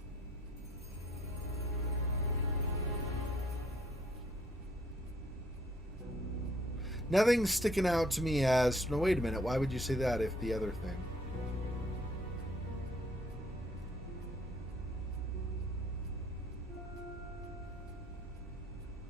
Nothing's sticking out to me as... No, wait a minute. Why would you say that if the other thing?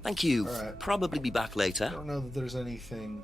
Thank you. All right. Probably be back I later. don't know that there's anything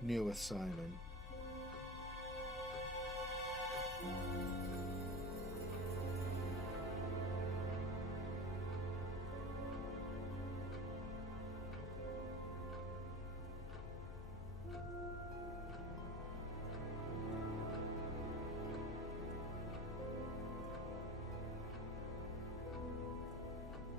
new with Simon.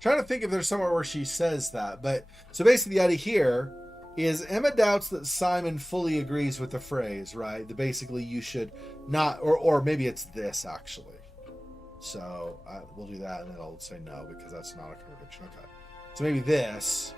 Trying to think if there's somewhere where she says that, but so basically the idea here is Emma doubts that Simon fully agrees with the phrase, right? That basically you should not, or maybe it's this actually. So we'll do that, and then I'll say no because that's not a contradiction. Okay, so maybe this.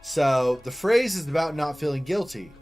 So the phrase is about not feeling guilty.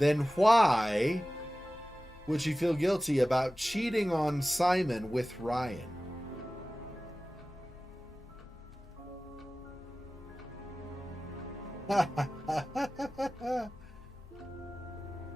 Then why would she feel guilty about cheating on Simon with Ryan?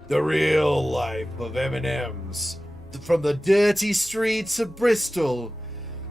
The real life of M&M's, from the dirty streets of Bristol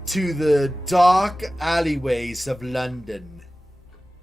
to the dark alleyways of London.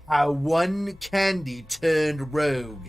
How one candy turned rogue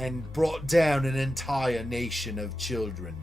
and brought down an entire nation of children.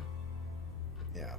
Yeah.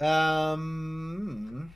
Um...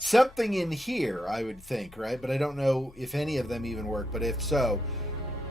Something in here, I would think, right? But I don't know if any of them even work. But if so,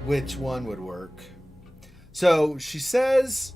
which one would work? So she says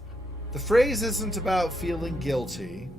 the phrase isn't about feeling guilty.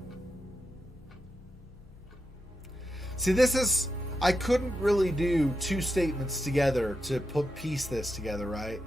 See, this is... I couldn't really do two statements together to piece this together, right?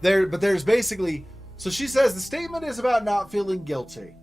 But there's basically... So she says the statement is about not feeling guilty.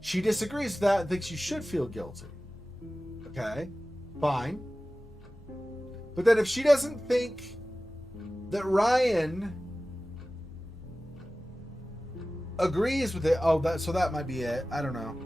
She disagrees with that and thinks you should feel guilty. Okay, fine. But then if she doesn't think that Ryan agrees with it, so that might be it. I don't know.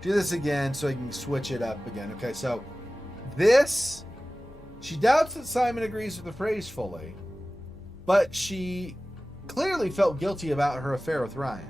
Do this again so I can switch it up again. Okay, so this, she doubts that Simon agrees with the phrase fully, but she clearly felt guilty about her affair with Ryan.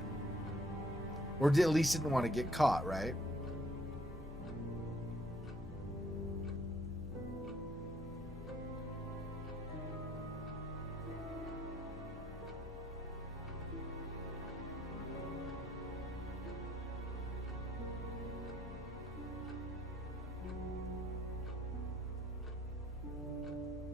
Or at least didn't want to get caught, right?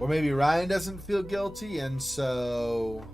Or maybe Ryan doesn't feel guilty, and so...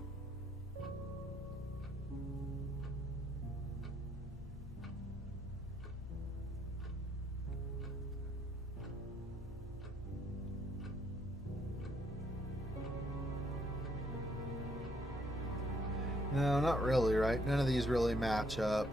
No, not really, right? None of these really match up.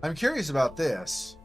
I'm curious about this.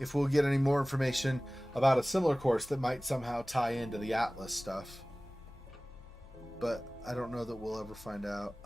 If we'll get any more information about a similar course that might somehow tie into the Atlas stuff. But I don't know that we'll ever find out.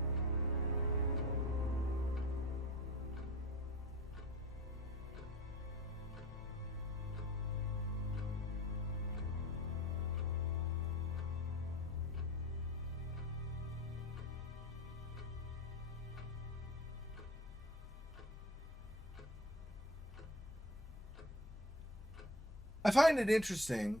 I find it interesting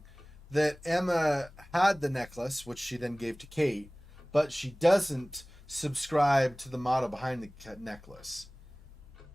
that Emma had the necklace, which she then gave to Kate, but she doesn't subscribe to the motto behind the necklace.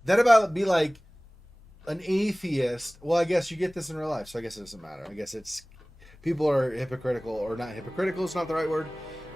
That about be like an atheist. Well, I guess you get this in real life, so I guess it doesn't matter. I guess it's people are hypocritical, or not hypocritical. It's not the right word.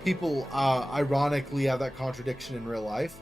People ironically have that contradiction in real life,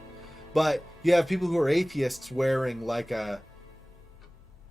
but you have people who are atheists wearing like a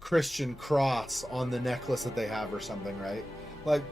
Christian cross on the necklace that they have or something, right? Like,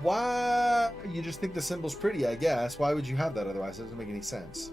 why? You just think the symbol's pretty, I guess. Why would you have that otherwise? It doesn't make any sense.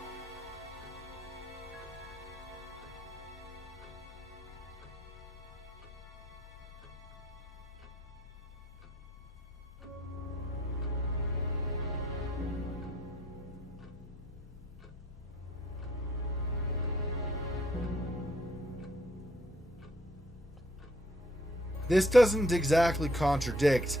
This doesn't exactly contradict.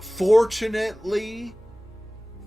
Fortunately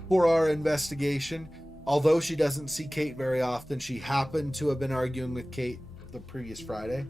for our investigation, although she doesn't see Kate very often, she happened to have been arguing with Kate the previous Friday.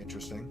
Interesting.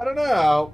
I don't know.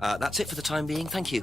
That's it for the time being. Thank you.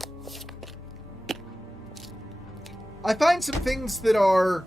I find some things that are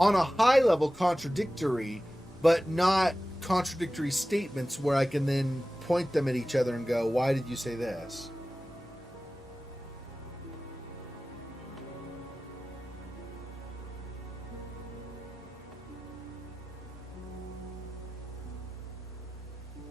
on a high level contradictory, but not contradictory statements where I can then point them at each other and go, why did you say this?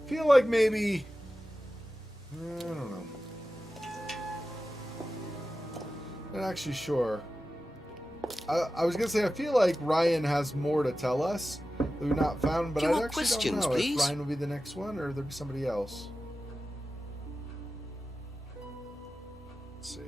Feel like maybe, I don't know. Not actually sure. I was gonna say I feel like Ryan has more to tell us that we've not found, but Few I more actually questions, don't know please. if Ryan will be the next one or there'll be somebody else. Let's see.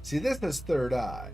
See, this is third eye.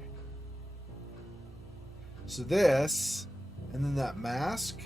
So this, and then that mask.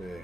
Yeah.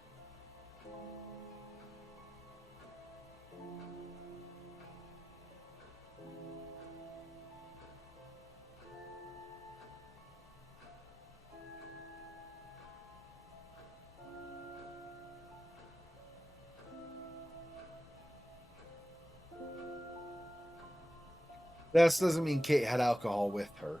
That doesn't mean Kate had alcohol with her.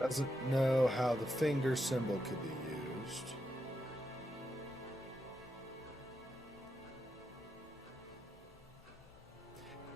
Doesn't know how the finger symbol could be used.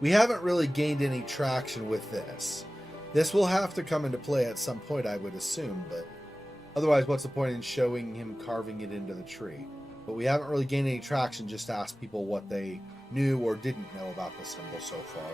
We haven't really gained any traction with this. This will have to come into play at some point, I would assume, but otherwise, what's the point in showing him carving it into the tree? But we haven't really gained any traction, just to ask people what they knew or didn't know about the symbol so far.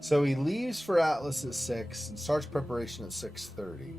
So he leaves for Atlas at 6 and starts preparation at 6:30.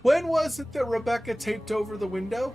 When was it that Rebecca taped over the window?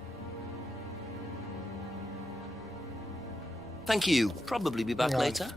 Thank you. Probably be back Hang on. later.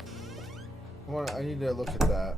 I need to look at that.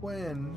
When?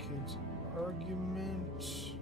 Kids' argument.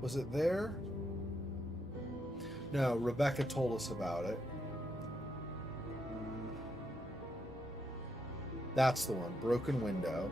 Was it there? No, Rebecca told us about it. That's the one. Broken window.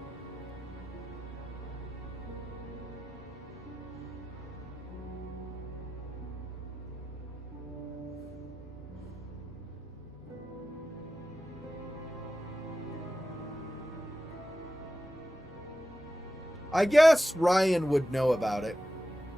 I guess Ryan would know about it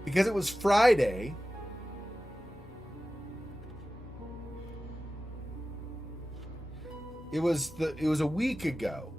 because it was Friday. It was a week ago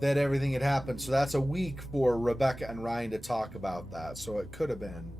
that everything had happened, so that's a week for Rebecca and Ryan to talk about that. So it could have been.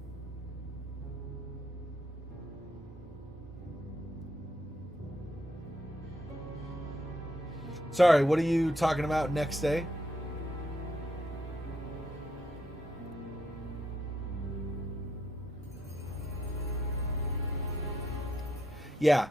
Sorry, what are you talking about next day? Yeah,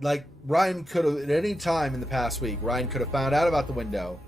like Ryan could have, at any time in the past week, Ryan could have found out about the window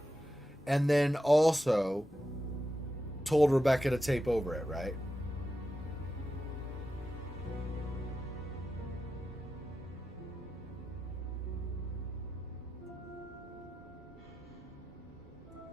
and then also told Rebecca to tape over it, right?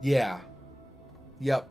Yeah. Yep.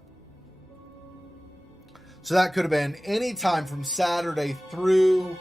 So that could have been any time from Saturday through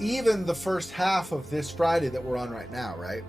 even the first half of this Friday that we're on right now, right?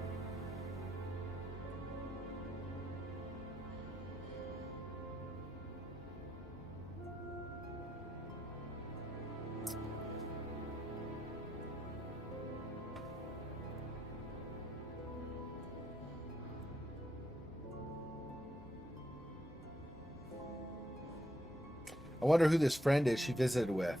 I wonder who this friend is she visited with.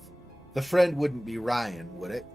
The friend wouldn't be Ryan, would it?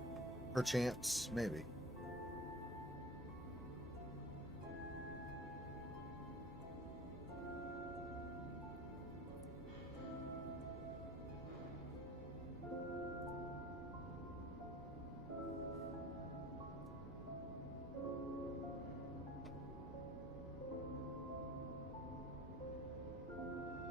Perchance, maybe.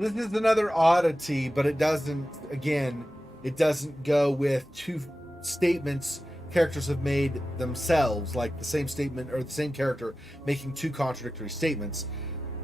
This is another oddity, but it doesn't, again, it doesn't go with two statements characters have made themselves, like the same statement or the same character making two contradictory statements.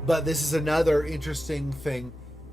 But this is another interesting thing.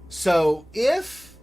So if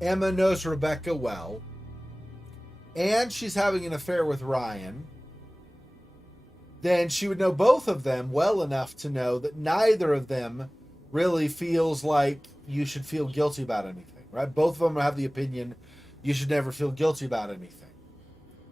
Emma knows Rebecca well, and she's having an affair with Ryan, then she would know both of them well enough to know that neither of them really feels like you should feel guilty about anything, right? Both of them have the opinion you should never feel guilty about anything.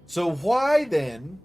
So why then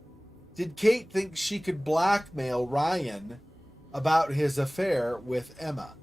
did Kate think she could blackmail Ryan about his affair with Emma?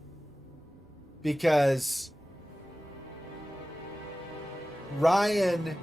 Because Ryan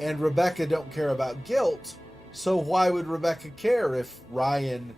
and Rebecca don't care about guilt. So why would Rebecca care if Ryan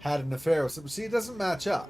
had an affair with someone? See, it doesn't match up.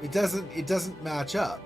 It doesn't match up.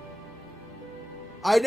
I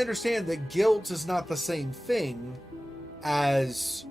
understand that guilt is not the same thing as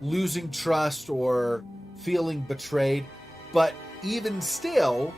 losing trust or feeling betrayed, but even still,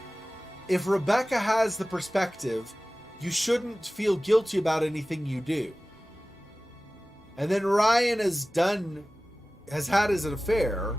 if Rebecca has the perspective, you shouldn't feel guilty about anything you do. And then Ryan has had his affair.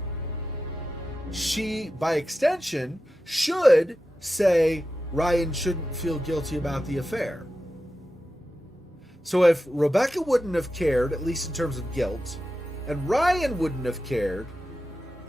She, by extension, should say Ryan shouldn't feel guilty about the affair. So if Rebecca wouldn't have cared, at least in terms of guilt, and Ryan wouldn't have cared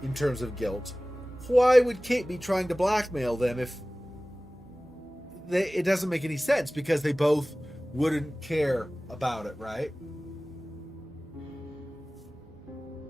in terms of guilt, why would Kate be trying to blackmail them if it doesn't make any sense, because they both wouldn't care about it, right?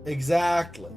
Exactly.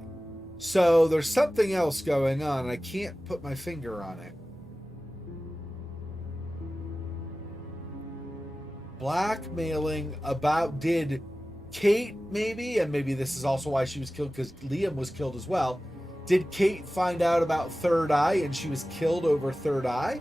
So there's something else going on, and I can't put my finger on it. Blackmailing about, did Kate maybe, and maybe this is also why she was killed, because Liam was killed as well. Did Kate find out about Third Eye and she was killed over Third Eye?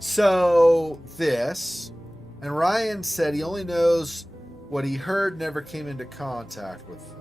So this, and Ryan said he only knows what he heard, never came into contact with them.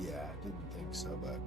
Yeah, I didn't think so, but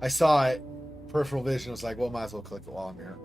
I saw it, peripheral vision. I was like, well, might as well click it while I'm here.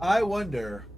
I wonder.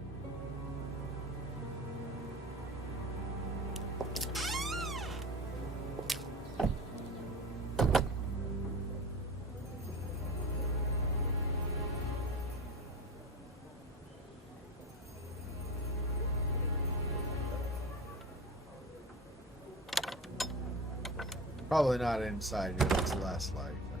Probably not inside here. That's less light. But...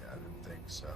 yeah, I didn't think so.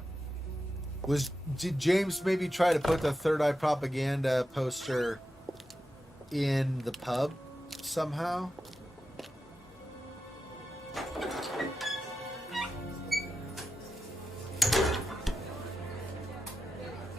Did James maybe try to put the Third Eye propaganda poster in the pub somehow?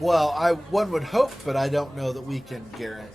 Well, one would hope, but I don't know that we can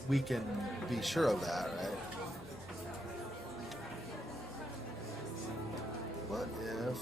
be sure of that, right? What if?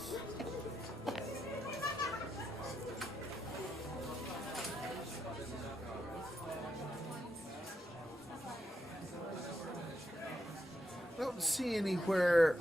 I don't see anywhere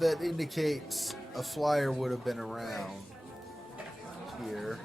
that indicates a flyer would have been around here.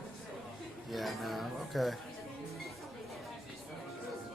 Yeah, no, okay.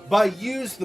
By use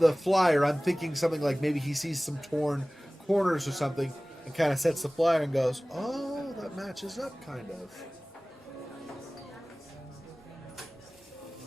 the flyer, I'm thinking something like maybe he sees some torn corners or something and kind of sets the flyer and goes, oh, that matches up, kind of.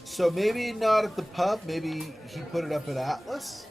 So maybe not at the pub. Maybe he put it up at Atlas.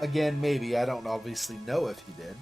Again, maybe. I don't obviously know if he did.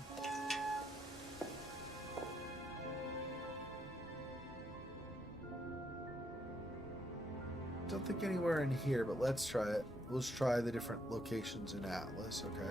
Don't think anywhere in here, but let's try it. Let's try the different locations in Atlas, okay?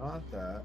Not that.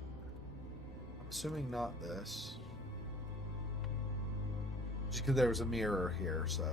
I'm assuming not this. Just because there was a mirror here, so.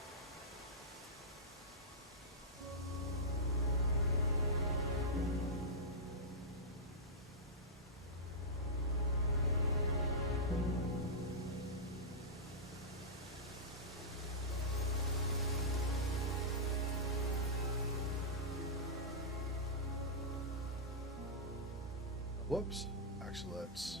Whoops. Actually, let's...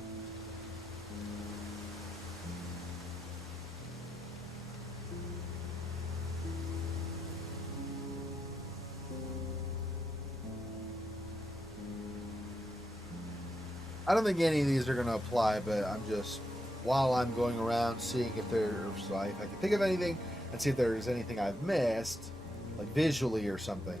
I don't think any of these are going to apply, but I'm just, while I'm going around seeing if there's, if I can think of anything and see if there's anything I've missed, like visually or something,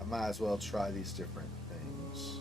I might as well try these different things.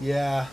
Yeah.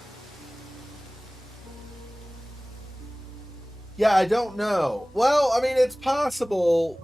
Yeah, I don't know. Well, I mean, it's possible.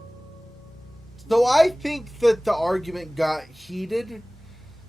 So I think that the argument got heated.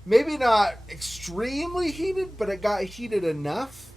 Maybe not extremely heated, but it got heated enough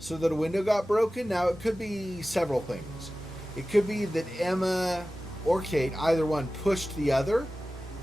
so that a window got broken. Now, it could be several things. It could be that Emma or Kate, either one, pushed the other,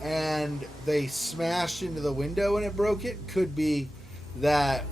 and they smashed into the window and it broke it. Could be that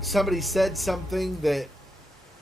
somebody said something that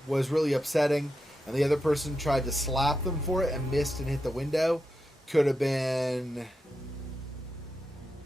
was really upsetting and the other person tried to slap them for it and missed and hit the window. Could have been...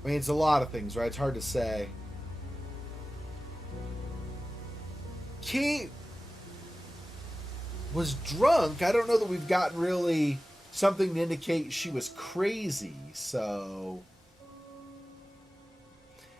I mean, it's a lot of things, right? It's hard to say. Kate was drunk. I don't know that we've gotten really something to indicate she was crazy. So,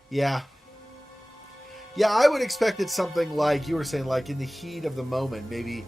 yeah. Yeah, I would expect it something like you were saying, like in the heat of the moment. Maybe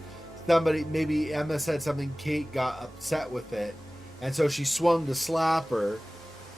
Emma said something, Kate got upset with it, and so she swung to slap her,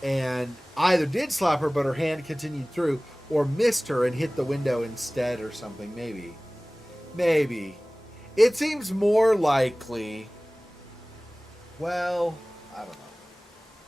and either did slap her, but her hand continued through, or missed her and hit the window instead or something, maybe. It seems more likely, well, I don't know.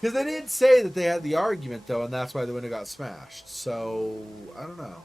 Because they did say that they had the argument, though, and that's why the window got smashed. So, I don't know.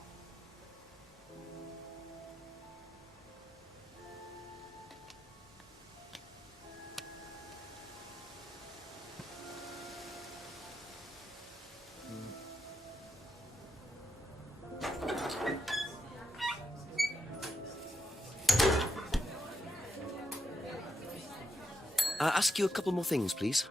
Ask you a couple more things, please.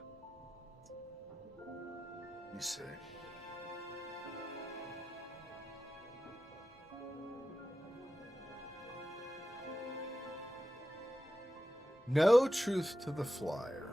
Let me see. No truth to the flyer.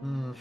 Hmm.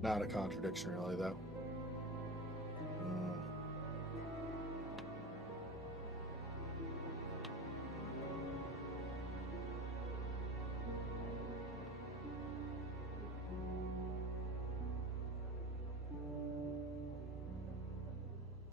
Not a contradiction, really, though.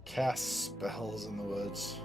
Cast spells in the woods.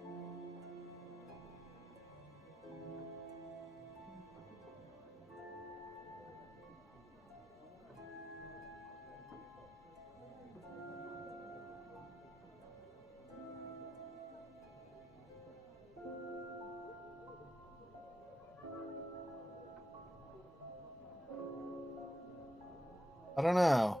I don't know.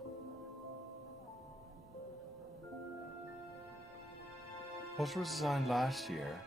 Poster was designed last year.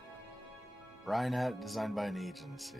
Rhinet designed by an agency.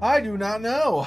I do not know.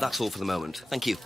That's all for the moment. Thank you.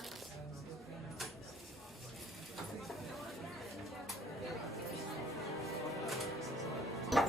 I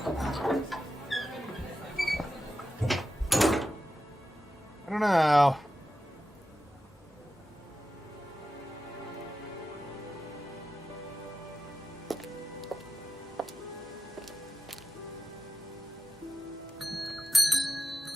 don't know.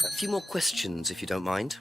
A few more questions, if you don't mind.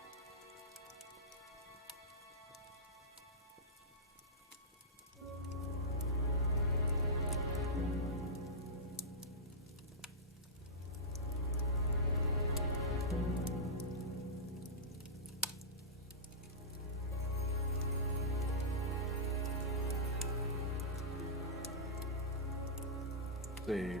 See.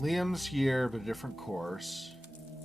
Liam's here, but a different course.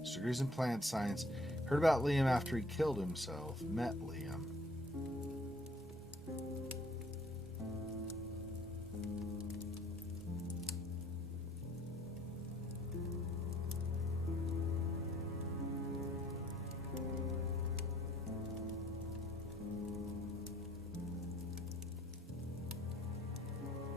His degrees in plant science. Heard about Liam after he killed himself. Met Liam.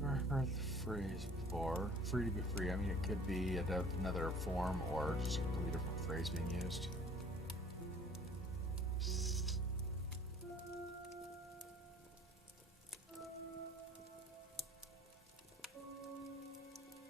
Never heard the phrase before. Free to be free. I mean, it could be another form or just a completely different phrase being used.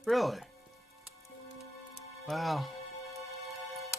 Really? Well,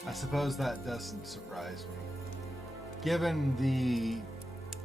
I suppose that doesn't surprise me. Given the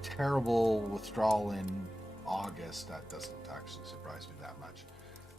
terrible withdrawal in August, that doesn't actually surprise me that much.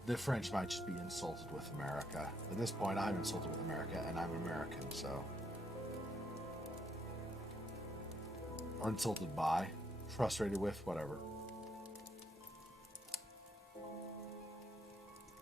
The French might just be insulted with America. At this point, I'm insulted with America, and I'm American, so. Or insulted by, frustrated with, whatever.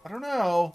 I don't know.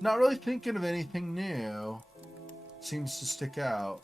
Not really thinking of anything new. Seems to stick out.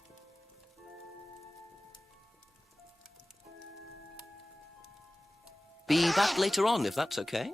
Be back later on, if that's okay.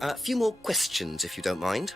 A few more questions, if you don't mind.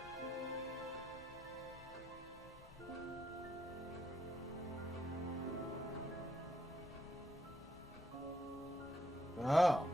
Oh.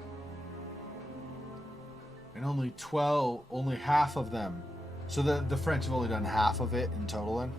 And only half of them. So the French have only done half of it in total then?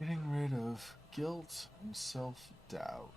Getting rid of guilt and self-doubt.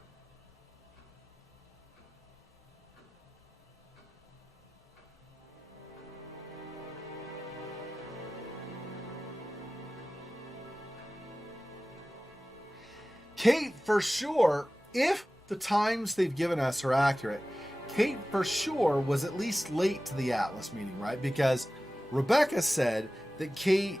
Kate, for sure, if the times they've given us are accurate, Kate, for sure, was at least late to the Atlas meeting, right? Because Rebecca said that Kate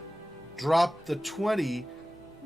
dropped the 20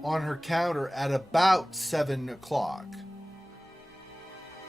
on her counter at about 7 o'clock.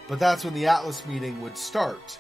But that's when the Atlas meeting would start.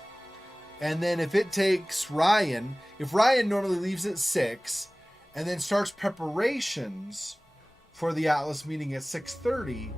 And then if it takes Ryan, if Ryan normally leaves at 6 and then starts preparations for the Atlas meeting at 6:30,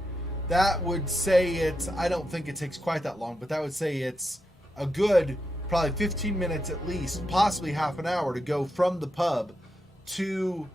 that would say it's, I don't think it takes quite that long, but that would say it's a good probably 15 minutes at least, possibly half an hour to go from the pub to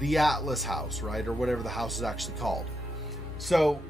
the Atlas house, right? Or whatever the house is actually called. So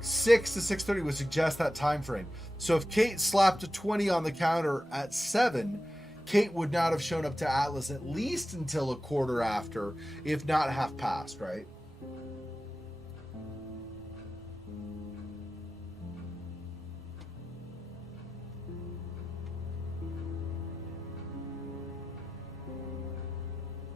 6 to 6:30 would suggest that time frame. So if Kate slapped a 20 on the counter at 7, Kate would not have shown up to Atlas at least until a quarter after, if not half past, right?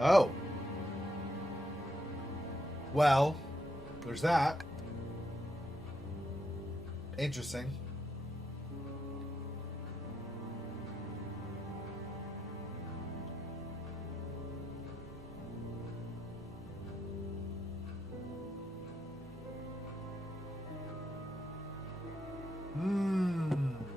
Oh. Well, there's that. Interesting.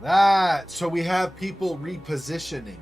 That, so we have people repositioning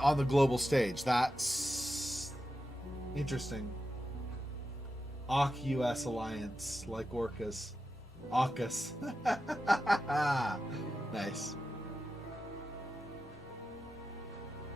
on the global stage. That's interesting. AUK-US alliance, like orcas. AUKUS. Nice.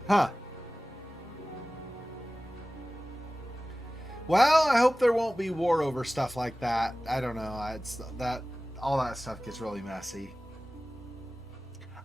Huh. Well, I hope there won't be war over stuff like that. I don't know. It's that all that stuff gets really messy.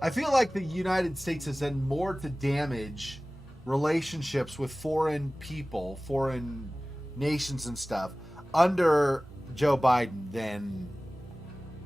I feel like the United States has done more to damage relationships with foreign people, foreign nations and stuff under Joe Biden than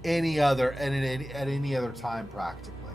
any other at any other time practically.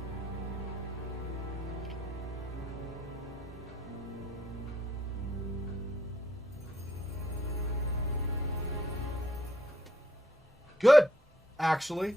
Good, actually.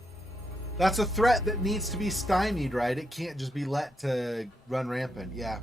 That's a threat that needs to be stymied, right? It can't just be let to run rampant. Yeah.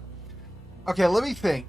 Okay, let me think.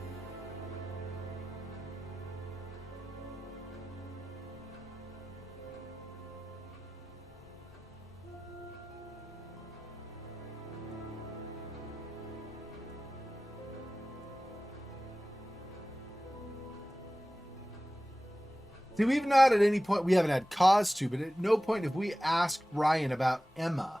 See, we've not at any point, we haven't had cause to, but at no point have we asked Ryan about Emma,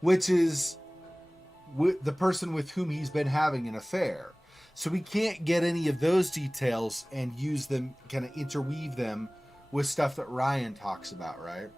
which is the person with whom he's been having an affair. So we can't get any of those details and use them, kind of interweave them with stuff that Ryan talks about, right?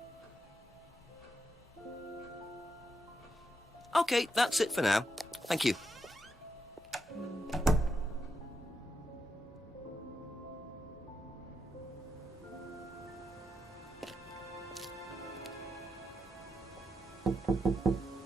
Okay, that's it for now. Thank you.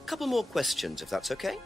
Couple more questions, if that's okay.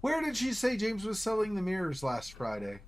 Where did she say James was selling the mirrors last Friday?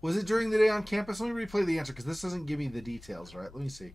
Was it during the day on campus? Let me replay the answer, because this doesn't give me the details, right? Let me see.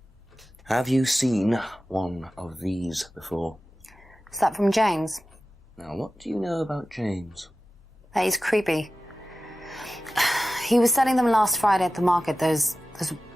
Have you seen one of these before? Is that from James? Now, what do you know about James? That he's creepy. He was selling them last Friday at the market. There's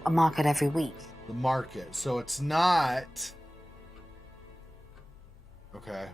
a market every week. The market. So it's not... Okay.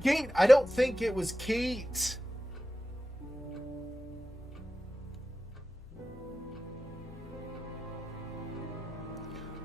Kate, I don't think it was Kate.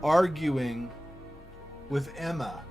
Arguing with Emma,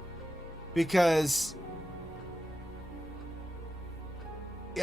because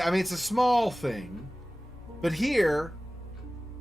I mean, it's a small thing, but here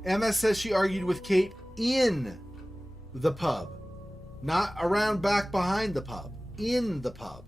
Emma says she argued with Kate in the pub, not around back behind the pub, in the pub.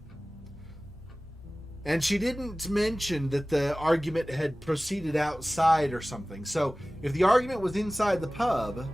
And she didn't mention that the argument had proceeded outside or something. So if the argument was inside the pub,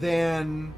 then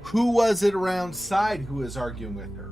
who was it around side who was arguing with her?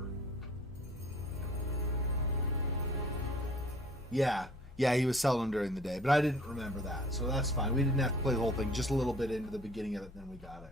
Yeah, he was selling them during the day, but I didn't remember that, so that's fine. We didn't have to play the whole thing, just a little bit into the beginning of it, and then we got it.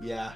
Yeah.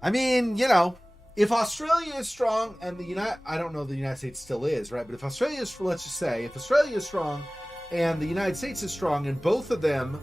I mean, you know, if Australia is strong and I don't know if the United States still is, right? But if Australia is, let's just say, if Australia is strong and the United States is strong and both of them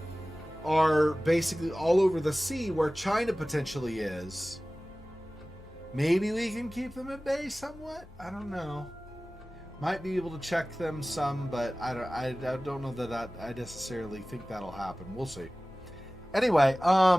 are basically all over the sea where China potentially is. Maybe we can keep them at bay somewhat? I don't know. Might be able to check them some, but I don't know that I necessarily think that'll happen. We'll see. Anyway, I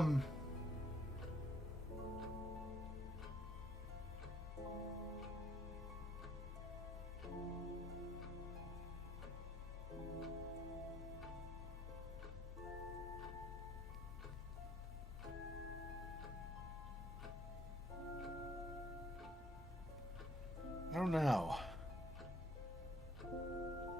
don't know.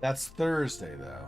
That's Thursday, though.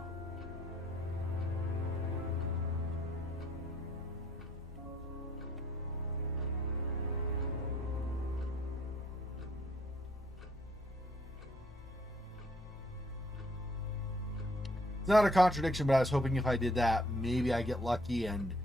It's not a contradiction, but I was hoping if I did that, maybe I get lucky and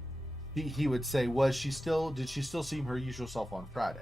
he would say, did she still seem her usual self on Friday?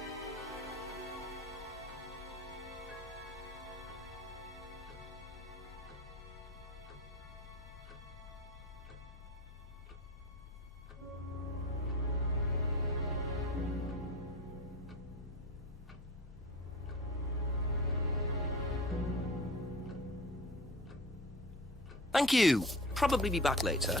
Thank you. Probably be back later.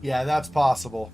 Yeah, that's possible.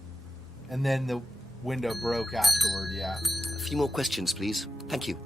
And then the window broke afterward, yeah. A few more questions, please. Thank you.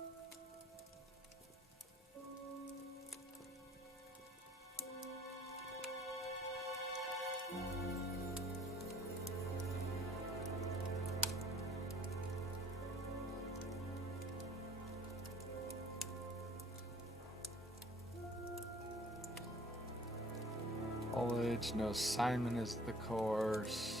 College, no, Simon is the course.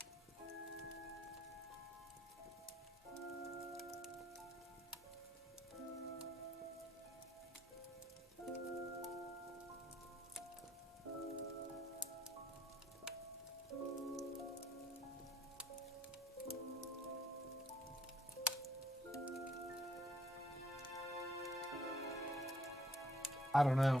I don't know.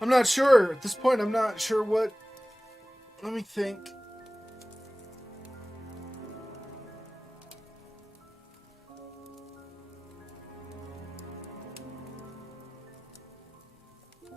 I'm not sure. At this point, I'm not sure what... Let me think.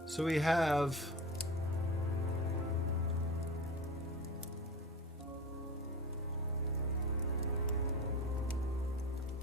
So we have...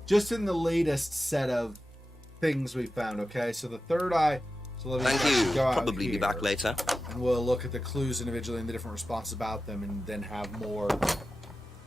Just in the latest set of things we found, okay? So the third eye... So let me Thank you. go out Probably be here, back later. and we'll look at the clues individually and the different responses about them, and then have more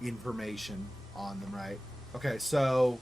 information on them, right? Okay, so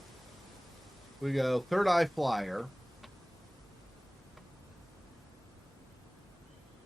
we go third eye flyer.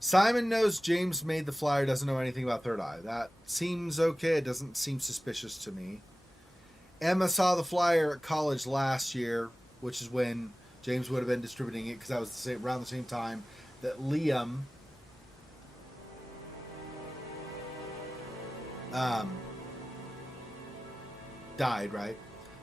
Simon knows James made the flyer, doesn't know anything about third eye. That seems okay. It doesn't seem suspicious to me. Emma saw the flyer at college last year, which is when James would have been distributing it, because that was around the same time that Liam died, right?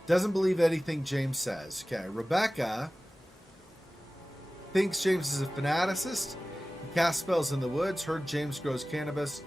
Doesn't believe anything James says. Okay, Rebecca thinks James is a fanaticist. He casts spells in the woods. Heard James grows cannabis.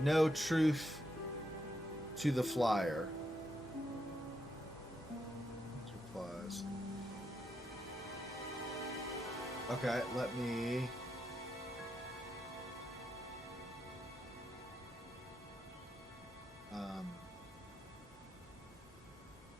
No truth to the flyer. Replies. Okay, let me...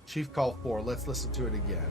Chief Call 4. Let's listen to it again.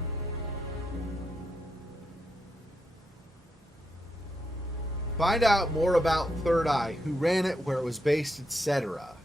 Find out more about Third Eye, who ran it, where it was based, etc.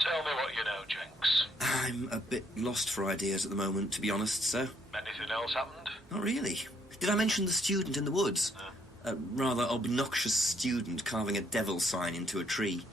Tell me what you know, Jenks. I'm a bit lost for ideas at the moment, to be honest, sir. Anything else happened? Not really. Did I mention the student in the woods? A rather obnoxious student carving a devil sign into a tree.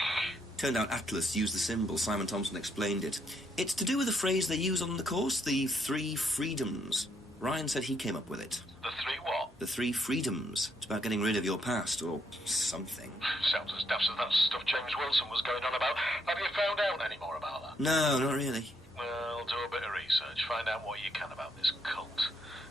Turned out Atlas used the symbol. Simon Thompson explained it. It's to do with a phrase they use on the course, the 3 freedoms. Ryan said he came up with it. The 3 what? The 3 freedoms. It's about getting rid of your past, or something. Sounds as daft as that stuff James Wilson was going on about. Have you found out any more about that? No, not really. Well, do a bit of research. Find out what you can about this cult.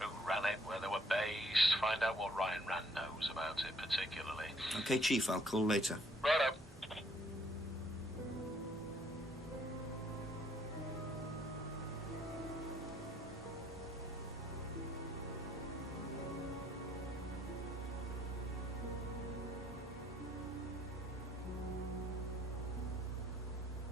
Who ran it, where they were based. Find out what Ryan Rand knows about it particularly. Okay, Chief, I'll call later. Righto.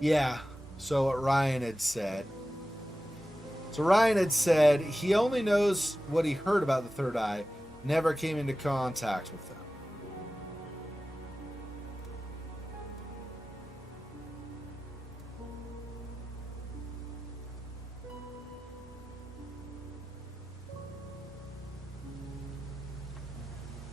Yeah, so what Ryan had said. So Ryan had said he only knows what he heard about the Third Eye, never came into contact with them.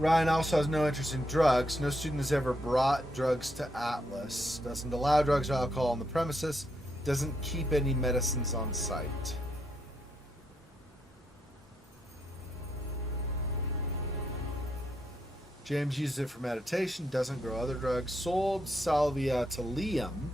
Ryan also has no interest in drugs. No student has ever brought drugs to Atlas. Doesn't allow drugs or alcohol on the premises. Doesn't keep any medicines on site. James uses it for meditation. Doesn't grow other drugs. Sold salvia to Liam.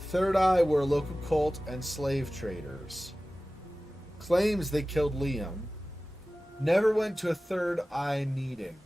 Third Eye were a local cult and slave traders. Claims they killed Liam. Never went to a Third Eye meeting.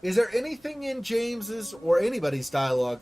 Is there anything in James's or anybody's dialogue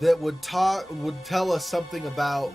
that would tell us something about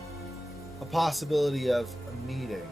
a possibility of a meeting.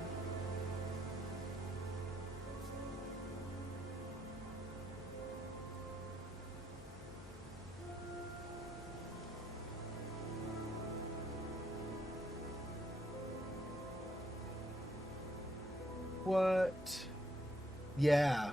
What? Yeah.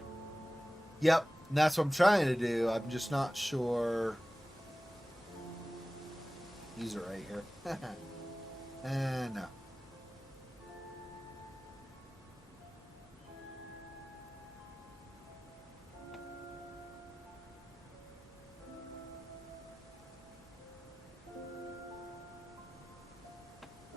Yep. And that's what I'm trying to do. I'm just not sure. These are right here. No.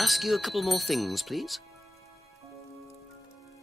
Ask you a couple more things, please.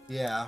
Yeah.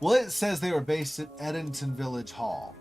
Well, it says they were based at Eddington Village Hall.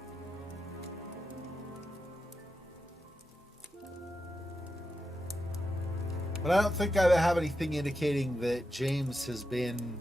But I don't think I have anything indicating that James has been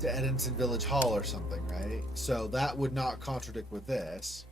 to Eddington Village Hall or something, right? So that would not contradict with this.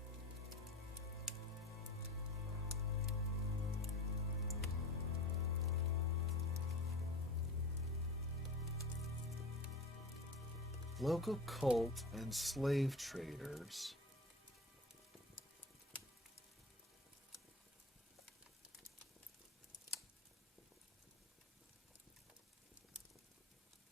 Local cult and slave traders.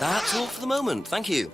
That's all for the moment, thank you.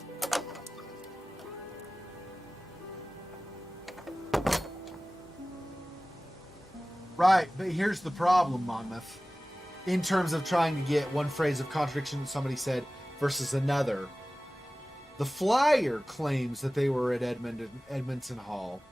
Right, but here's the problem, Monmouth. In terms of trying to get one phrase of contradiction that somebody said versus another. The flyer claims that they were at Edmondson Hall,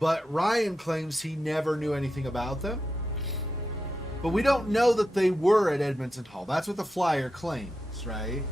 but Ryan claims he never knew anything about them. But we don't know that they were at Edmondson Hall. That's what the flyer claims, right?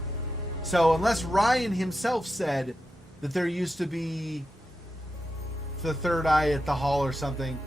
So unless Ryan himself said that there used to be the third eye at the hall or something,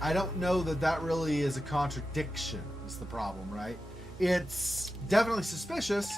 I don't know that that really is a contradiction, is the problem, right? It's definitely suspicious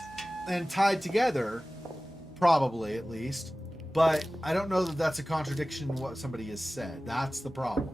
and tied together, probably at least, but I don't know that that's a contradiction in what somebody has said. That's the problem.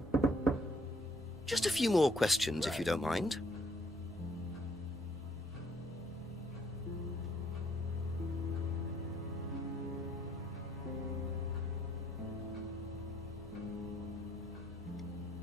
Just a few more questions, if you don't mind.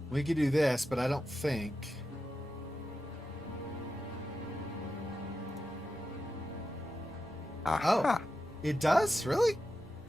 We could do this, but I don't think. Aha. Oh, it does? Really?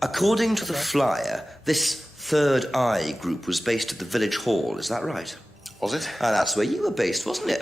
According to the flyer, this Third Eye group was based at the village hall, is that right? Was it? That's where you were based, wasn't it?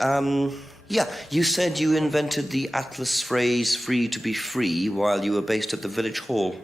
Yeah, you said you invented the Atlas phrase free to be free while you were based at the village hall.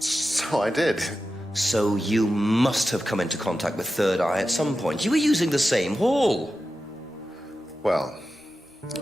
So I did. So you must have come into contact with Third Eye at some point. You were using the same hall. Well,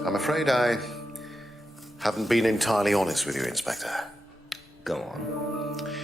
I'm afraid I haven't been entirely honest with you, Inspector. Go on.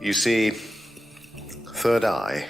You see, Third Eye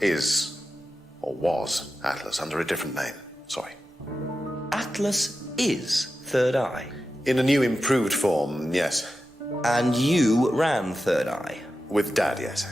is, or was, Atlas under a different name. Sorry. Atlas is Third Eye? In a new improved form, yes. And you ran Third Eye? With Dad, yes.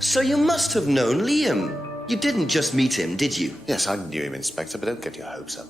So you must have known Liam. You didn't just meet him, did you? Yes, I knew him, Inspector, but don't get your hopes up.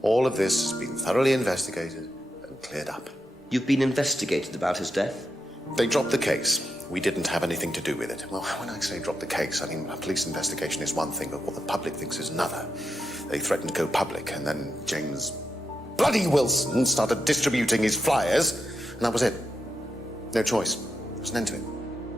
All of this has been thoroughly investigated and cleared up. You've been investigated about his death? They dropped the case. We didn't have anything to do with it. Well, when I say drop the case, I mean a police investigation is one thing, but what the public thinks is another. They threatened to go public, and then James bloody Wilson started distributing his flyers, and that was it. No choice. There's an end to it.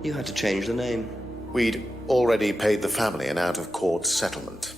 You had to change the name. We'd already paid the family an out-of-court settlement.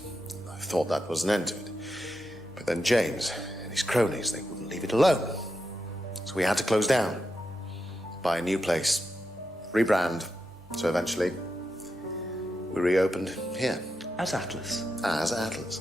thought that was an end to it. But then James and his cronies, they wouldn't leave it alone. So we had to close down, buy a new place, rebrand. So eventually, we reopened here. As Atlas. As Atlas.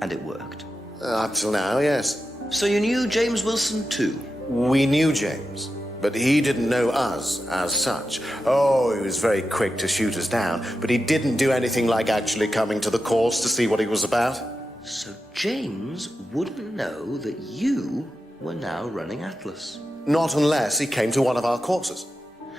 And it worked. Up till now, yes. So you knew James Wilson too? We knew James, but he didn't know us as such. Oh, he was very quick to shoot us down, but he didn't do anything like actually coming to the course to see what he was about. So James wouldn't know that you were now running Atlas? Not unless he came to one of our courses.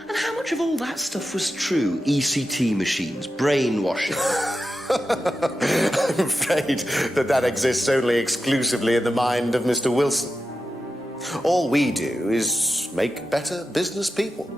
And how much of all that stuff was true? ECT machines, brainwashing? I'm afraid that exists only exclusively in the mind of Mr. Wilson. All we do is make better business people.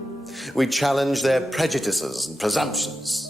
We challenge their prejudices and presumptions.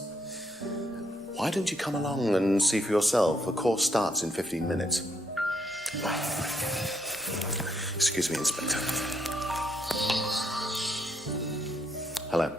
Why don't you come along and see for yourself? The course starts in 15 minutes. Excuse me, Inspector. Hello.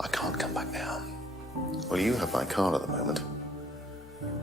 I can't come back now. Well, you have my car at the moment.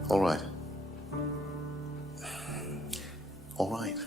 All right. All right.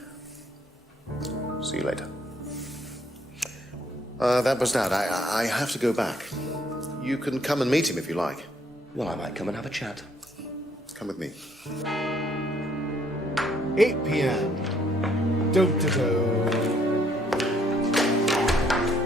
See you later. That was that. I have to go back. You can come and meet him if you like. Well, I might come and have a chat. Come with me. 8 p.m. Do-do-do.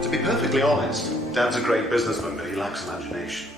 To be perfectly honest, Dad's a great businessman, but he lacks imagination.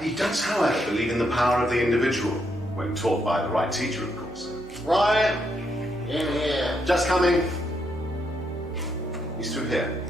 He does, however, believe in the power of the individual, when taught by the right teacher, of course. Ryan! In here. Just coming. He's through here.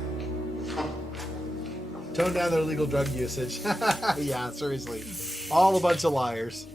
Tone down their illegal drug usage. Yeah, seriously. All a bunch of liars.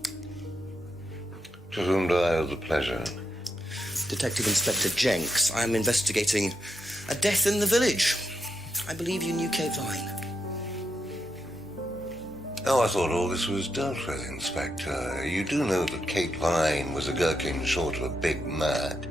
To whom do I owe the pleasure? Detective Inspector Jenks. I'm investigating a death in the village. I believe you knew Kate Vine. Oh, I thought all this was dealt with, Inspector. You do know that Kate Vine was a gherkin short of a Big Mac.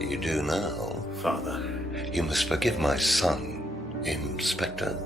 You do now. Father. You must forgive my son, Inspector.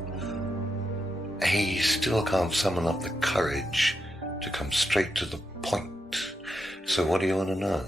He still can't summon up the courage to come straight to the point. So what do you want to know?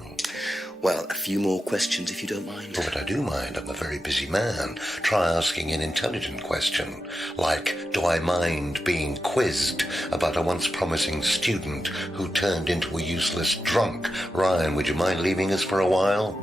Well, a few more questions, if you don't mind. Oh, but I do mind. I'm a very busy man. Try asking an intelligent question, like, do I mind being quizzed about a once promising student who turned into a useless drunk? Ryan, would you mind leaving us for a while?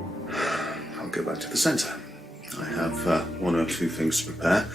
I'll go back to the centre. I have one or two things to prepare.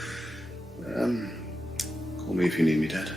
Call me if you need me, Dad.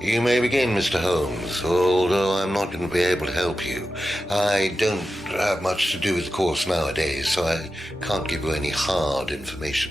You may begin, Mr. Holmes, although I'm not going to be able to help you. I don't have much to do with the course nowadays, so I can't give you any hard information.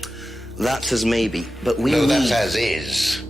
That's as maybe, but we No, need... that's as is.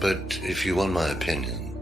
But if you want my opinion,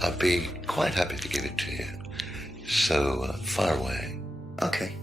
I'd be quite happy to give it to you. So, fire away. Okay,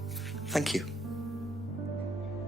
thank you.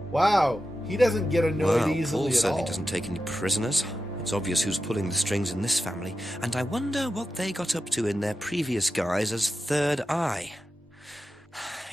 Wow, he doesn't get annoyed Well, easily Paul at certainly all. doesn't take any prisoners. It's obvious who's pulling the strings in this family, and I wonder what they got up to in their previous guise as Third Eye.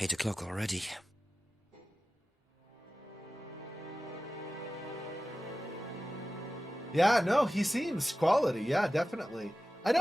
8 o'clock already. Yeah, no, he seems quality. Yeah, definitely. I've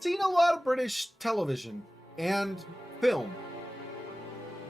seen a lot of British television and film,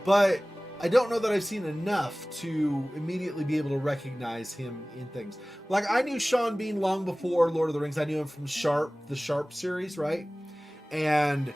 but I don't know that I've seen enough to immediately be able to recognize him in things. Like, I knew Sean Bean long before Lord of the Rings. I knew him from Sharp, the Sharp series, right? And,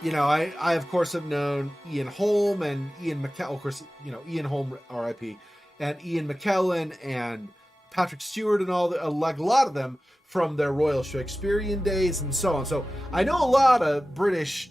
you know, I of course have known Ian Holm and Ian McKellen. Of course, you know, Ian Holm, R.I.P., and Ian McKellen and Patrick Stewart and all the, like a lot of them from their Royal Shakespearean days and so on. So I know a lot of British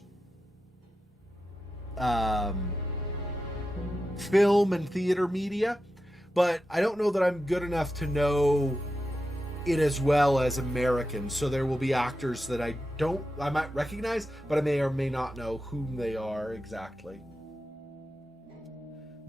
film and theater media, but I don't know that I'm good enough to know it as well as Americans. So there will be actors that I might recognize, but I may or may not know whom they are exactly.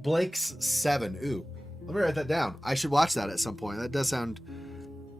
Blake's 7. Ooh, let me write that down. I should watch that at some point. That does sound...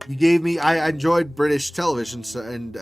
You gave me... I enjoyed British television and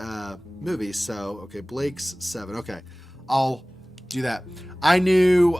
movies, so... Okay, Blake's 7. Okay, I'll do that. I knew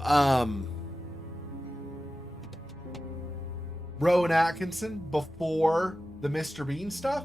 Rowan Atkinson before the Mr. Bean stuff.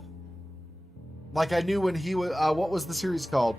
Like I knew when he would, what was the series called?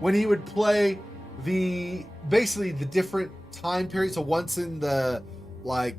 When he would play basically the different time periods. So once in the, like,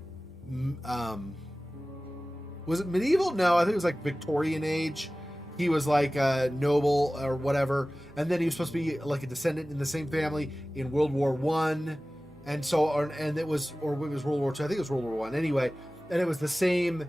was it medieval? No, I think it was like Victorian age. He was like a noble or whatever. And then he was supposed to be like a descendant in the same family in World War One. And so, and it was World War Two. I think it was World War One. Anyway, and it was the same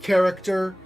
character,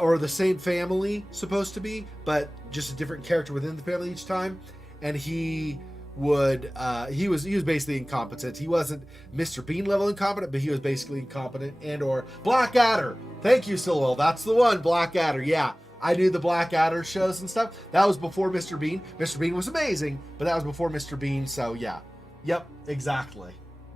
or the same family supposed to be, but just a different character within the family each time. And he was basically incompetent. He wasn't Mr. Bean level incompetent, but he was basically incompetent. And or Blackadder. Thank you, Silwell. That's the one, Blackadder. Yeah, I knew the Blackadder shows and stuff. That was before Mr. Bean. Mr. Bean was amazing, but that was before Mr. Bean. So yeah, yep, exactly.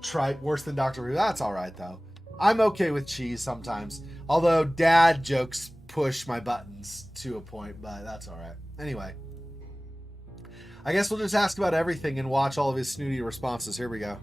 Try worse than Dr. Who. That's all right though. I'm okay with cheese sometimes. Although dad jokes push my buttons to a point, but that's all right. Anyway, I guess we'll just ask about everything and watch all of his snooty responses. Here we go.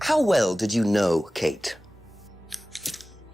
How well did you know Kate?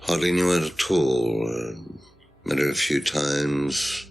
Hardly knew her at all. Met her a few times.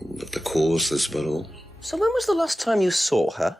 At the course, that's about all. So when was the last time you saw her?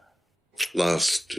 Last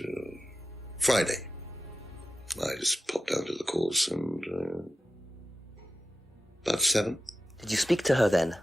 Friday. I just popped down to the course and about 7. Did you speak to her then?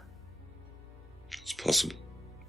It's possible.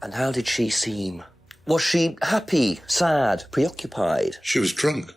And how did she seem? Was she happy, sad, preoccupied? She was drunk.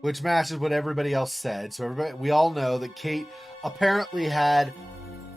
Which matches what everybody else said. So we all know that Kate apparently had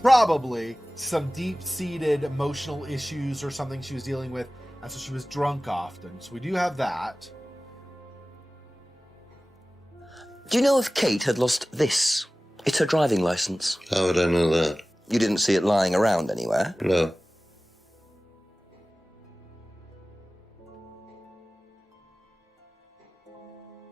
probably some deep-seated emotional issues or something she was dealing with, and so she was drunk often. So we do have that. Do you know if Kate had lost this? It's her driving license. How would I know that? You didn't see it lying around anywhere? No.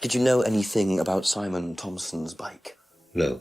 Did you know anything about Simon Thompson's bike? No.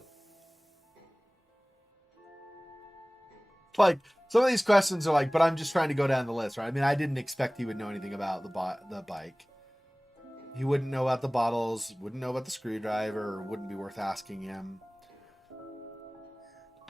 Like, some of these questions are like, but I'm just trying to go down the list, right? I mean, I didn't expect he would know anything about the bike. He wouldn't know about the bottles, wouldn't know about the screwdriver, wouldn't be worth asking him.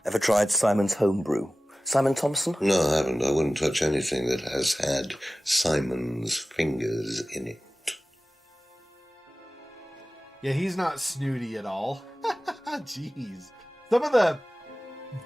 Ever tried Simon's homebrew? Simon Thompson? No, I haven't. I wouldn't touch anything that has had Simon's fingers in it. Yeah, he's not snooty at all. Jeez. Some of the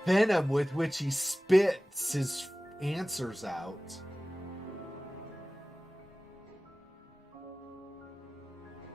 venom with which he spits his answers out.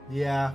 Yeah.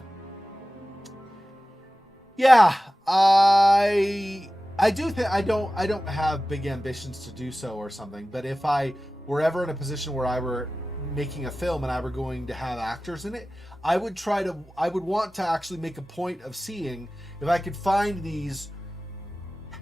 Yeah, I do think I don't have big ambitions to do so or something, but if I were ever in a position where I were making a film and I were going to have actors in it, I would want to actually make a point of seeing if I could find these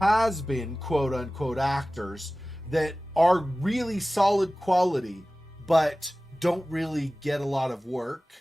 has-been quote-unquote actors that are really solid quality but don't really get a lot of work,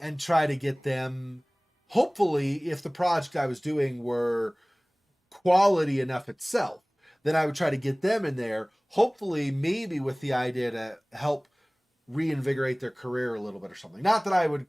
and try to get them, hopefully, if the project I was doing were quality enough itself, then I would try to get them in there, hopefully maybe with the idea to help reinvigorate their career a little bit or something. Not that I would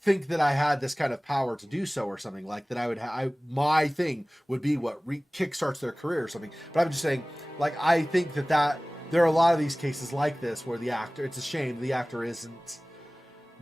think that I had this kind of power to do so or something, like that I would my thing would be what kickstarts their career or something. But I'm just saying, like, I think that there are a lot of these cases like this where the actor, it's a shame the actor isn't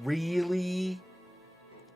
really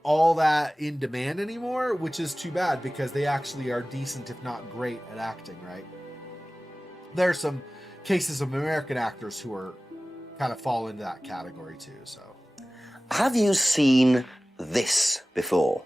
all that in demand anymore, which is too bad because they actually are decent, if not great, at acting, right? There are some cases of American actors who are kind of fall into that category too, so. Have you seen this before?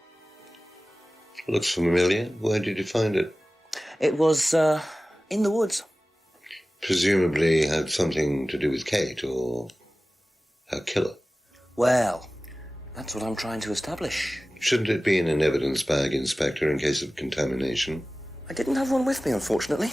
Looks familiar. Where did you find it? It was, in the woods. Presumably had something to do with Kate or her killer. Well, that's what I'm trying to establish. Shouldn't it be in an evidence bag, Inspector, in case of contamination? I didn't have one with me, unfortunately.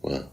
Well,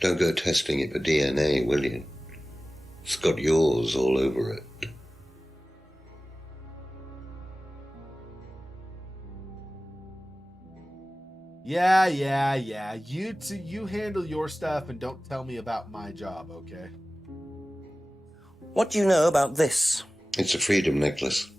don't go testing it for DNA, will you? It's got yours all over it. Yeah. You handle your stuff and don't tell me about my job, okay? What do you know about this? It's a freedom necklace.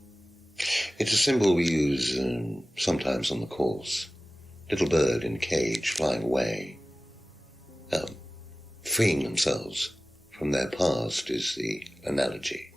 It's a symbol we use sometimes on the course. Little bird in cage flying away. Freeing themselves from their past is the analogy.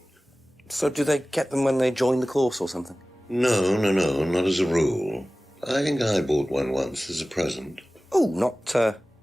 So do they get them when they join the course or something? No, not as a rule. I think I bought one once as a present. Oh, not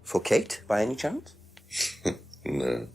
for Kate, by any chance? No,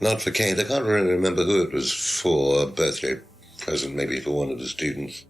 not for Kate. I can't really remember who it was for. A birthday present, maybe for one of the students.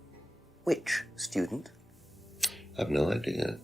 Which student? I've no idea.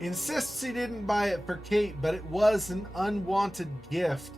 Insists he didn't buy it for Kate, but it was an unwanted gift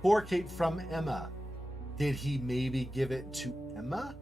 for Kate from Emma. Did he maybe give it to Emma?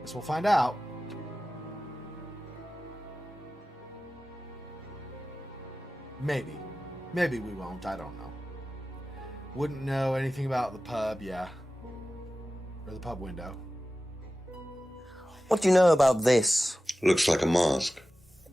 Guess we'll find out. Maybe. Maybe we won't. I don't know. Wouldn't know anything about the pub, yeah. Or the pub window. What do you know about this? Looks like a mask.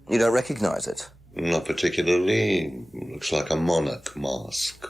You don't recognize it? Not particularly. Looks like a monarch mask.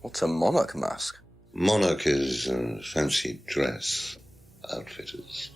What's a monarch mask? Monarch is fancy dress outfitters.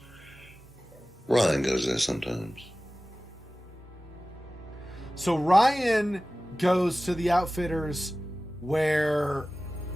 Ryan goes there sometimes. So Ryan goes to the outfitters where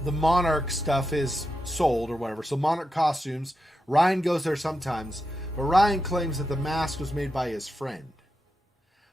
the Monarch stuff is sold or whatever. So Monarch costumes. Ryan goes there sometimes. But Ryan claims that the mask was made by his friend.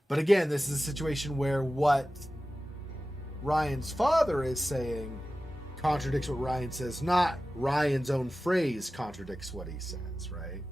But again, this is a situation where what Ryan's father is saying contradicts what Ryan says. Not Ryan's own phrase contradicts what he says, right?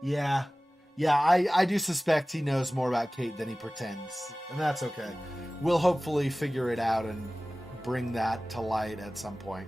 Yeah, I do suspect he knows more about Kate than he pretends. And that's okay. We'll hopefully figure it out and bring that to light at some point.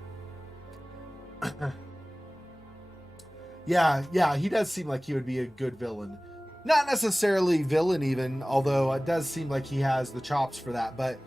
Yeah, he does seem like he would be a good villain. Not necessarily villain even, although it does seem like he has the chops for that, but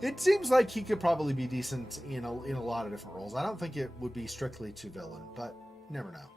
it seems like he could probably be decent in a lot of different roles. I don't think it would be strictly to villain, but you never know.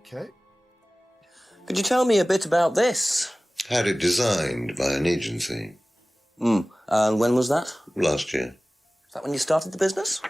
Okay. Could you tell me a bit about this? Had it designed by an agency. And when was that? Last year. Is that when you started the business?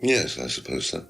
Yes, I suppose so.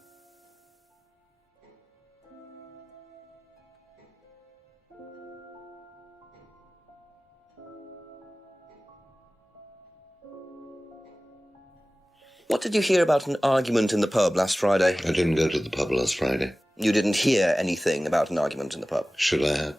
What did you hear about an argument in the pub last Friday? I didn't go to the pub last Friday. You didn't hear anything about an argument in the pub? Should I have?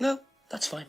No, that's fine.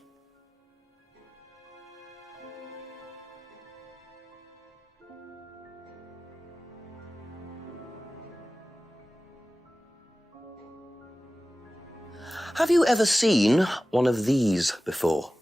Have you ever seen one of these before?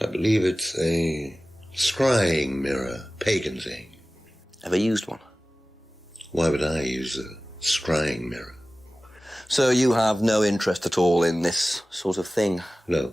I believe it's a scrying mirror, pagan thing. Ever used one? Why would I use a scrying mirror? So you have no interest at all in this sort of thing? No.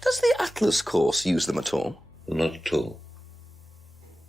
Does the Atlas course use them at all? Not at all.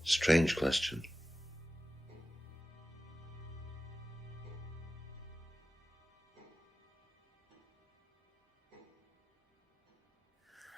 Strange question.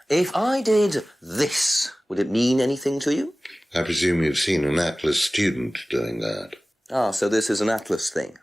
If I did this, would it mean anything to you? I presume you've seen an Atlas student doing that. Ah, so this is an Atlas thing.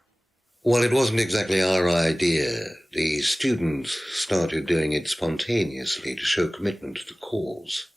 Well, it wasn't exactly our idea. The students started doing it spontaneously to show commitment to the cause.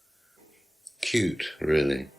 Cute, really.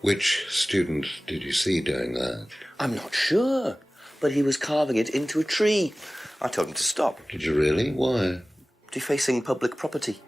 Which student did you see doing that? I'm not sure, but he was carving it into a tree. I told him to stop. Did you really? Why? Defacing public property.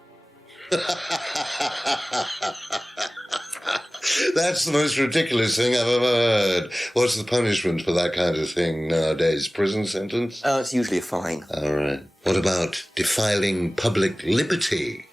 That's the most ridiculous thing I've ever heard. What's the punishment for that kind of thing nowadays? Prison sentence? Oh, it's usually a fine. All right. What about defiling public liberty?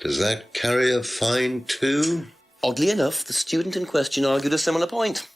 Does that carry a fine too? Oddly enough, the student in question argued a similar point.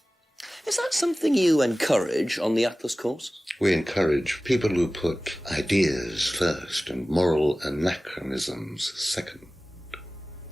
Is that something you encourage on the Atlas course? We encourage people who put ideas first and moral anachronisms second.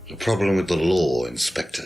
The problem with the law, Inspector,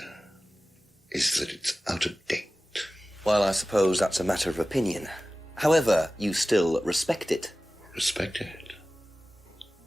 is that it's out of date. Well, I suppose that's a matter of opinion. However, you still respect it. Respect it?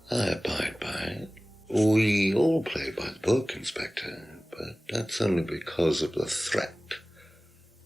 I abide by it. We all play by the book, Inspector, but that's only because of the threat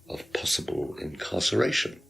of possible incarceration.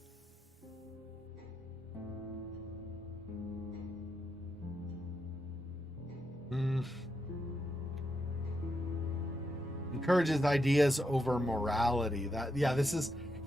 Encourages ideas over morality.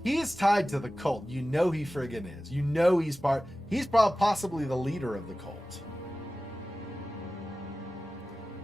He's tied to the cult. You know he friggin' is. You know he's possibly the leader of the cult.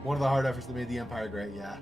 One of the hard efforts that made the Empire great, yeah.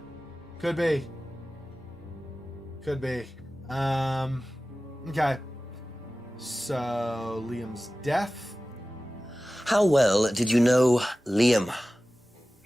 Could be. Okay. So, Liam's death. How well did you know Liam?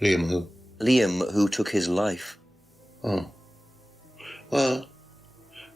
Liam who? Liam, who took his life. Oh. Well,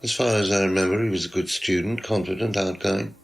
as far as I remember, he was a good student, confident, outgoing.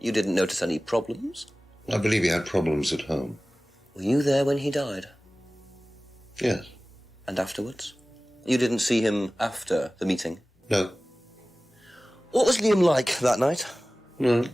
You didn't notice any problems? I believe he had problems at home. Were you there when he died? Yes. And afterwards? You didn't see him after the meeting? No. What was Liam like that night? No.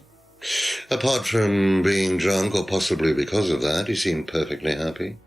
Apart from being drunk, or possibly because of that, he seemed perfectly happy.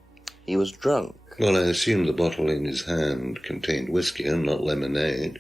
He was drunk? Well, I assume the bottle in his hand contained whiskey and not lemonade.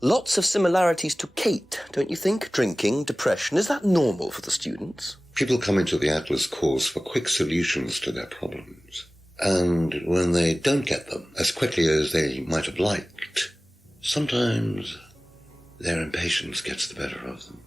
Lots of similarities to Kate, don't you think? Drinking, depression. Is that normal for the students? People come into the Atlas course for quick solutions to their problems. And when they don't get them as quickly as they might have liked, sometimes their impatience gets the better of them.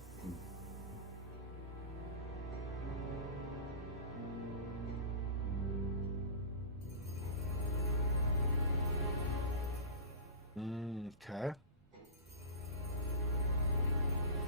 Okay.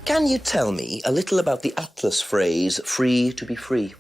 Can you tell me a little about the Atlas phrase, free to be free?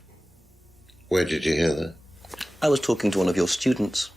Where did you hear that? I was talking to one of your students.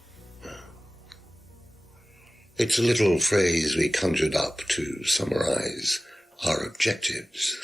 It's a little phrase we conjured up to summarize our objectives.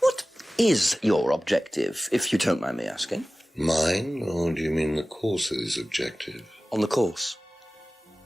What is your objective, if you don't mind me asking? Mine, or do you mean the course's objective? On the course.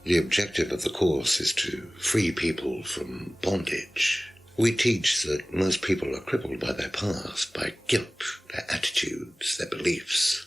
The objective of the course is to free people from bondage. We teach that most people are crippled by their past, by guilt, their attitudes, their beliefs.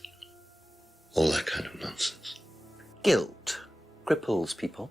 All that kind of nonsense. Guilt cripples people.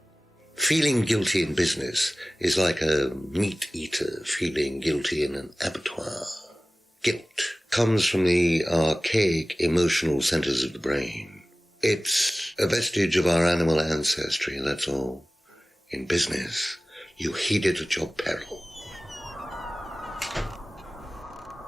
Feeling guilty in business is like a meat eater feeling guilty in an abattoir. Guilt comes from the archaic emotional centers of the brain. It's a vestige of our animal ancestry, that's all. In business, you heed it at your peril.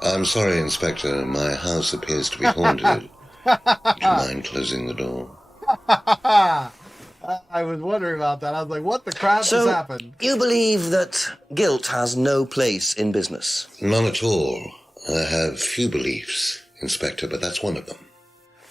I'm sorry, Inspector, my house appears to be haunted. Would you mind closing the door? I was wondering about that. I was like, what the crap has happened? You believe that guilt has no place in business? None at all. I have few beliefs, Inspector, but that's one of them.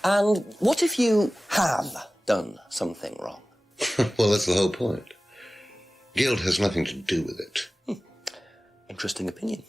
And what if you have done something wrong? Well, that's the whole point. Guilt has nothing to do with it. Interesting opinion.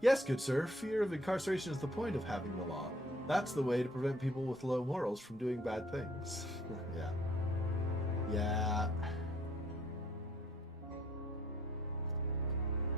Yes, good sir. Fear of incarceration is the point of having the law. That's the way to prevent people with low morals from doing bad things. Yeah. Yeah.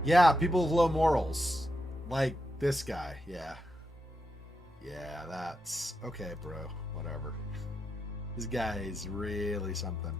Yeah, people with low morals. Like this guy. Yeah. Yeah, that's... Okay, bro. Whatever. This guy is really something.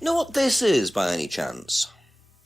Know what this is, by any chance?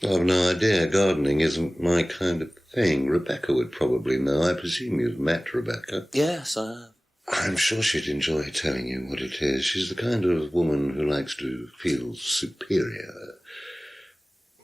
I've no idea. Gardening isn't my kind of thing. Rebecca would probably know. I presume you've met Rebecca. Yes, I have. I'm sure she'd enjoy telling you what it is. She's the kind of woman who likes to feel superior.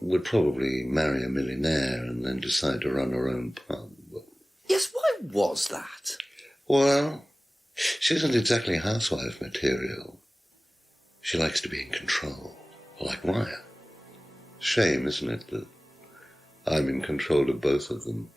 Would probably marry a millionaire and then decide to run her own pub. Yes, why was that? Well, she isn't exactly housewife material. She likes to be in control, like Ryan. Shame, isn't it, that I'm in control of both of them?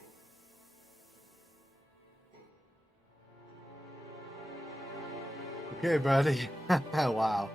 Okay, buddy. Wow.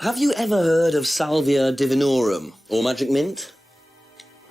Have you ever heard of Salvia divinorum, or magic mint?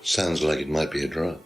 Sounds like it might be a drug.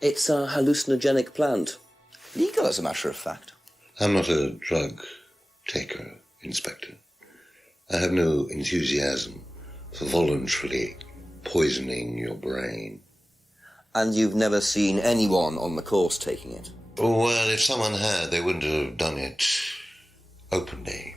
It's a hallucinogenic plant. Legal, as a matter of fact. I'm not a drug taker, Inspector. I have no enthusiasm for voluntarily poisoning your brain. And you've never seen anyone on the course taking it? Well, if someone had, they wouldn't have done it openly.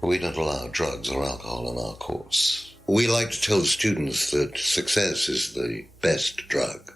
We don't allow drugs or alcohol on our course. We like to tell students that success is the best drug.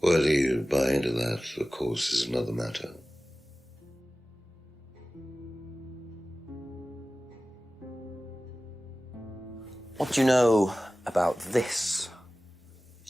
Whether you buy into that, of course, is another matter. What do you know about this?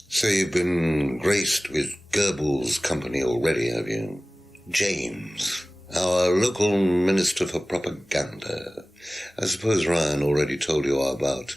So you've been graced with Goebbels' company already, have you? James, our local minister for propaganda. I suppose Ryan already told you about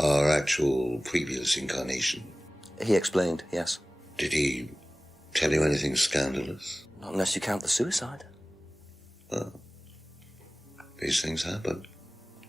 our actual previous incarnation. He explained, yes. Did he tell you anything scandalous? Not unless you count the suicide. Well, these things happen.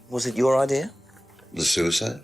Was it your idea? The suicide?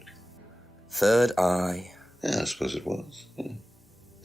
Third eye. Yeah, I suppose it was. Yeah.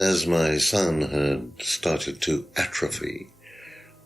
As my son had started to atrophy,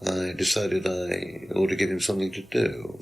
I decided I ought to give him something to do.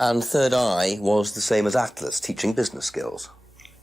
And Third Eye was the same as Atlas, teaching business skills?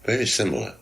Very similar.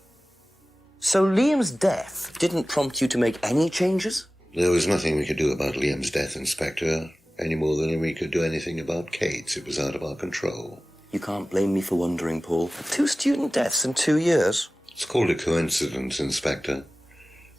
So Liam's death didn't prompt you to make any changes? There was nothing we could do about Liam's death, Inspector, any more than we could do anything about Kate's. It was out of our control. You can't blame me for wondering, Paul. 2 student deaths in 2 years? It's called a coincidence, Inspector.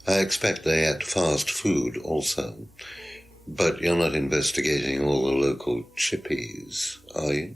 I expect they ate fast food also. But you're not investigating all the local chippies, are you?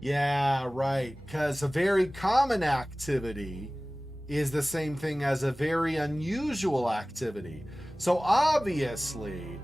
Yeah, right. Because a very common activity is the same thing as a very unusual activity. So obviously,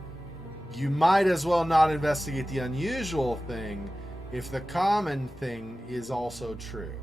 you might as well not investigate the unusual thing if the common thing is also true.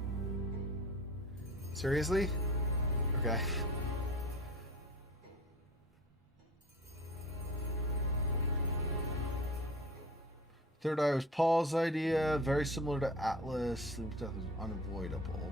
Seriously? Okay. Third Eye was Paul's idea, very similar to Atlas. Liam's death was unavoidable.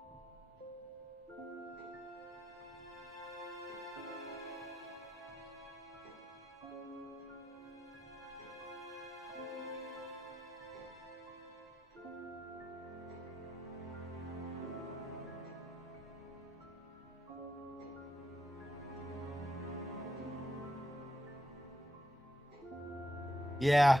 Yeah,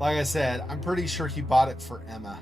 like I said, I'm pretty sure he bought it for Emma.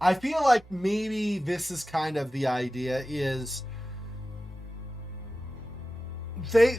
I feel like maybe this is kind of the idea is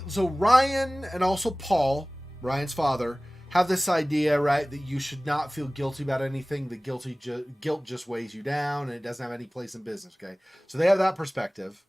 so Ryan and also Paul, Ryan's father, have this idea, right, that you should not feel guilty about anything. The guilt just weighs you down and it doesn't have any place in business, okay? So they have that perspective.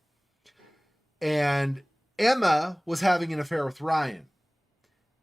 And Emma was having an affair with Ryan.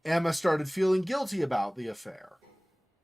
Emma started feeling guilty about the affair.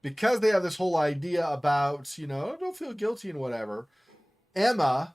Because they have this whole idea about, don't feel guilty and whatever. Emma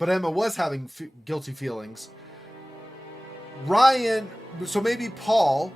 was having guilty feelings. Ryan, so maybe Paul,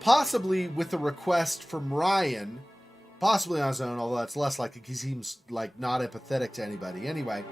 possibly with a request from Ryan, possibly on his own, although that's less likely because he seems like not empathetic to anybody. Anyway,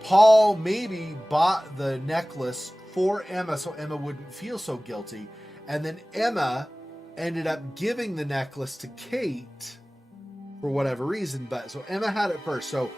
Paul maybe bought the necklace for Emma so Emma wouldn't feel so guilty. And then Emma ended up giving the necklace to Kate for whatever reason. But so Emma had it first. So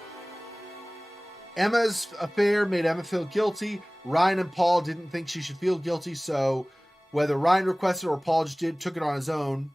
Emma's affair made Emma feel guilty. Ryan and Paul didn't think she should feel guilty. So whether Ryan requested or Paul just took it on his own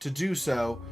to do so,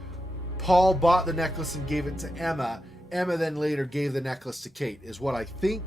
Paul bought the necklace and gave it to Emma. Emma then later gave the necklace to Kate, is what I think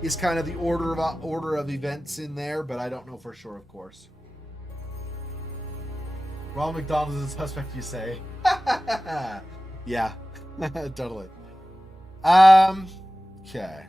is kind of the order of events in there, but I don't know for sure, of course. Ronald McDonald is a suspect, you say? Yeah, totally. Okay.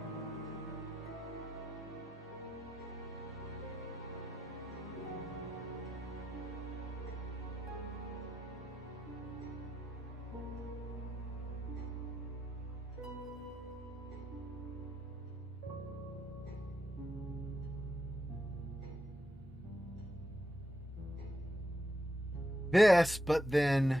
This, but then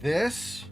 this.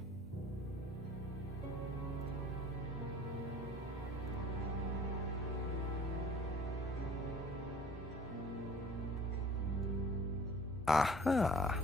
Aha.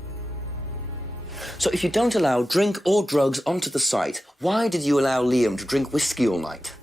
So if you don't allow drink or drugs onto the site, why did you allow Liam to drink whiskey all night?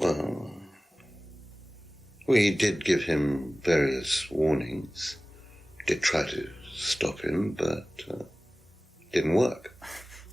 Well, we did give him various warnings. Did try to stop him, but didn't work.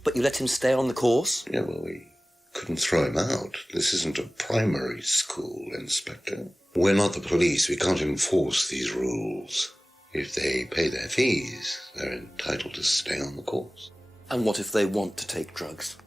But you let him stay on the course? Yeah, well, we couldn't throw him out. This isn't a primary school, Inspector. We're not the police. We can't enforce these rules. If they pay their fees, they're entitled to stay on the course. And what if they want to take drugs?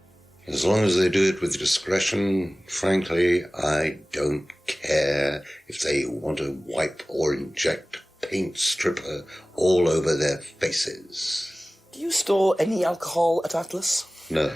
As long as they do it with discretion, frankly, I don't care if they want to wipe or inject paint stripper all over their faces. Do you store any alcohol at Atlas? No.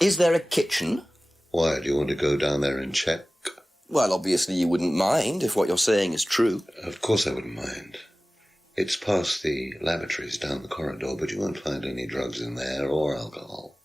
Is there a kitchen? Why, do you want to go down there and check? Well, obviously you wouldn't mind if what you're saying is true. Of course I wouldn't mind. It's past the lavatories down the corridor, but you won't find any drugs in there or alcohol.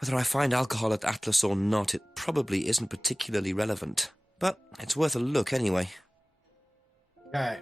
Whether I find alcohol at Atlas or not, it probably isn't particularly relevant. But it's worth a look anyway. Okay.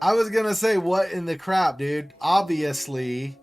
I was gonna say, what in the crap, dude? Obviously,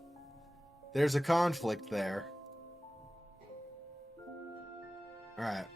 there's a conflict there. Alright.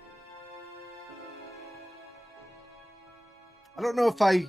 I don't know if I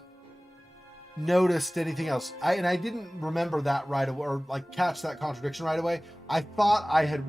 noticed anything else. I didn't remember that right away, or like catch that contradiction right away. I thought I had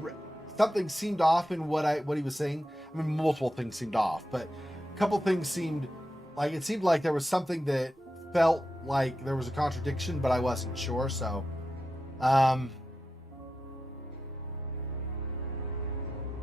something seemed off in what he was saying. I mean, multiple things seemed off, but a couple things seemed like it seemed like there was something that felt like there was a contradiction, but I wasn't sure. So,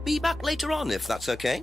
Be back later on if that's okay.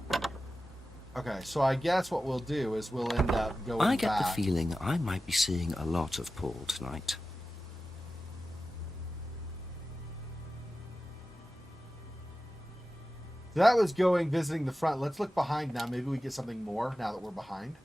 Okay, so I guess what we'll do is we'll end up going I get back. the feeling I might be seeing a lot of Paul tonight. That was visiting the front. Let's look behind now. Maybe we get something more now that we're behind.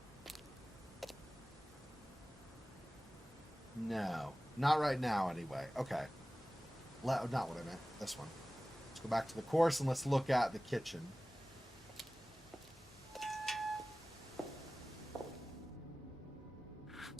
No, not right now anyway. Okay. Not what I meant. This one. Let's go back to the course and let's look at the kitchen.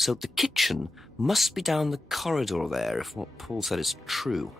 So the kitchen must be down the corridor there, if what Paul said is true.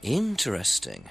Interesting.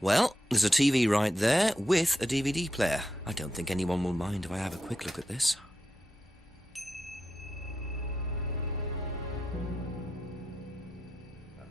Well, there's a TV right there with a DVD player. I don't think anyone will mind if I have a quick look at this.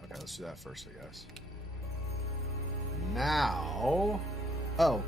Okay, let's do that first, I guess. Now... Oh.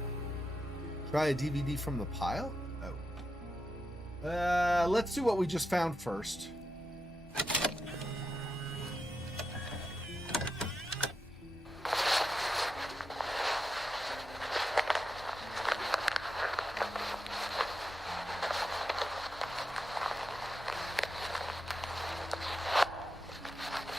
Try a DVD from the pile? Oh. Let's do what we just found first.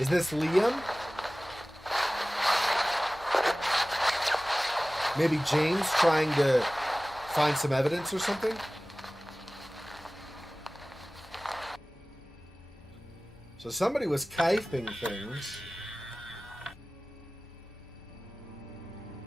Is this Liam? Maybe James trying to find some evidence or something? So somebody was kifing things.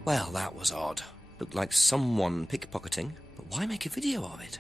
Well, that was odd. Looked like someone pickpocketing, but why make a video of it?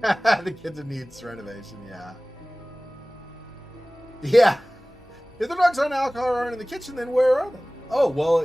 The kitchen needs renovation, yeah. Yeah. If the drugs and alcohol aren't in the kitchen, then where are they? Oh, well,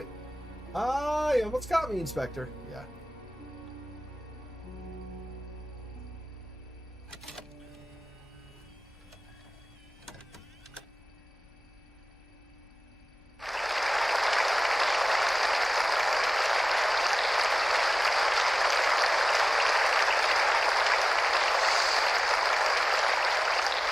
you almost got me, Inspector. Yeah.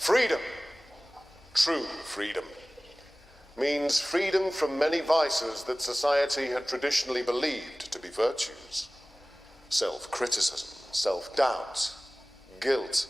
Freedom, true freedom, means freedom from many vices that society had traditionally believed to be virtues. Self-criticism, self-doubt, guilt.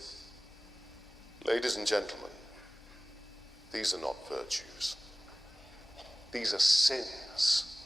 Ladies and gentlemen, these are not virtues. These are sins.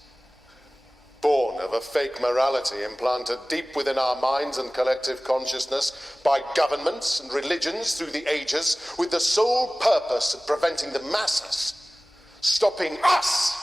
Born of a fake morality implanted deep within our minds and collective consciousness by governments and religions through the ages, with the sole purpose of preventing the masses, stopping us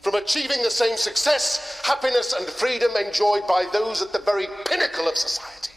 from achieving the same success, happiness, and freedom enjoyed by those at the very pinnacle of society.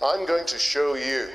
I'm going to show you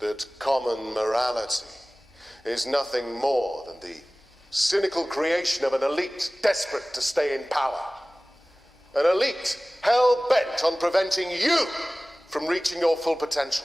that common morality is nothing more than the cynical creation of an elite desperate to stay in power. An elite hell-bent on preventing you from reaching your full potential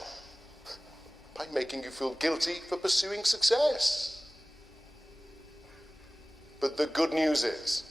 by making you feel guilty for pursuing success. But the good news is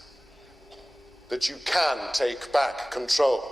that you can take back control.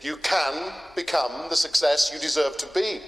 You can become the success you deserve to be.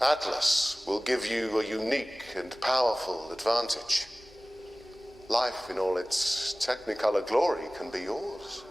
Atlas will give you a unique and powerful advantage. Life in all its technicolor glory can be yours.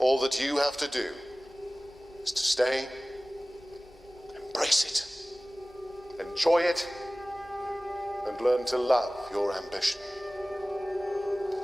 All that you have to do is to stay, embrace it, enjoy it, and learn to love your ambition.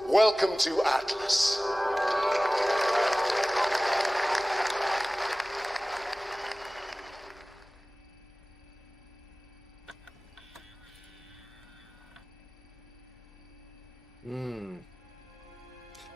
Welcome to Atlas.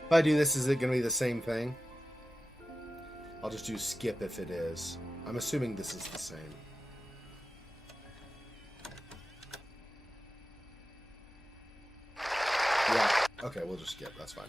If I do this, is it going to be the same thing? I'll just do skip if it is. I'm assuming this is the same. Yeah. Okay, we'll just skip. That's fine.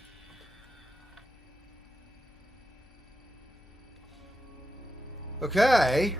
Okay.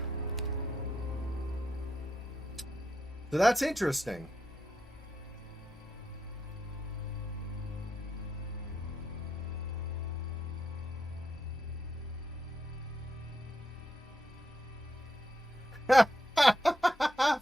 So that's interesting.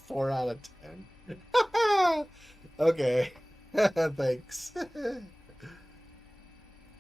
Four out of 10. Okay. Thanks.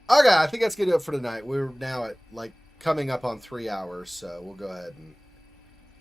Okay, I think that's going to do it for tonight. We're now at, like, coming up on 3 hours, so we'll go ahead and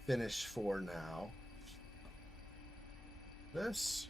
finish for now. This.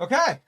Okay.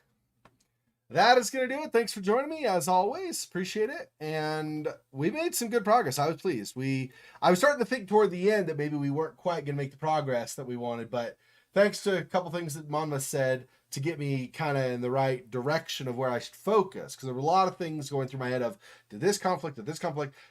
That is going to do it. Thanks for joining me, as always. Appreciate it. And we made some good progress. I was pleased. I was starting to think toward the end that maybe we weren't quite going to make the progress that we wanted, but thanks to a couple things that Mama said to get me kind of in the right direction of where I should focus, because there were a lot of things going through my head of, did this conflict?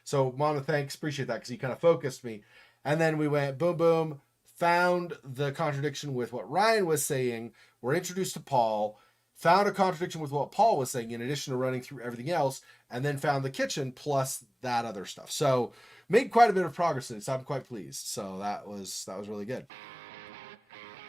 So Mama, thanks. Appreciate that, because he kind of focused me. And then we went boom, boom, found the contradiction with what Ryan was saying. We're introduced to Paul, found a contradiction with what Paul was saying in addition to running through everything else, and then found the kitchen plus that other stuff. So made quite a bit of progress in it, so I'm quite pleased. So that was really good.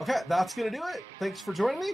Okay, that's going to do it. Thanks for joining me.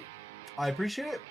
I appreciate it.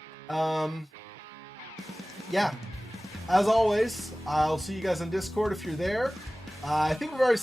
Yeah, as always, I'll see you guys on Discord if you're there. I think we've already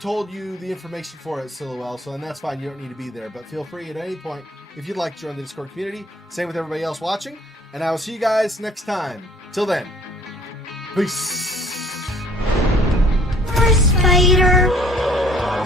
told you the information for it, Silhouette, so and that's fine. You don't need to be there, but feel free at any point if you'd like to join the Discord community. Same with everybody else watching, and I will see you guys next time. Till then, peace. Poor Spider.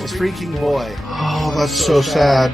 This freaking boy. Oh, that's so sad.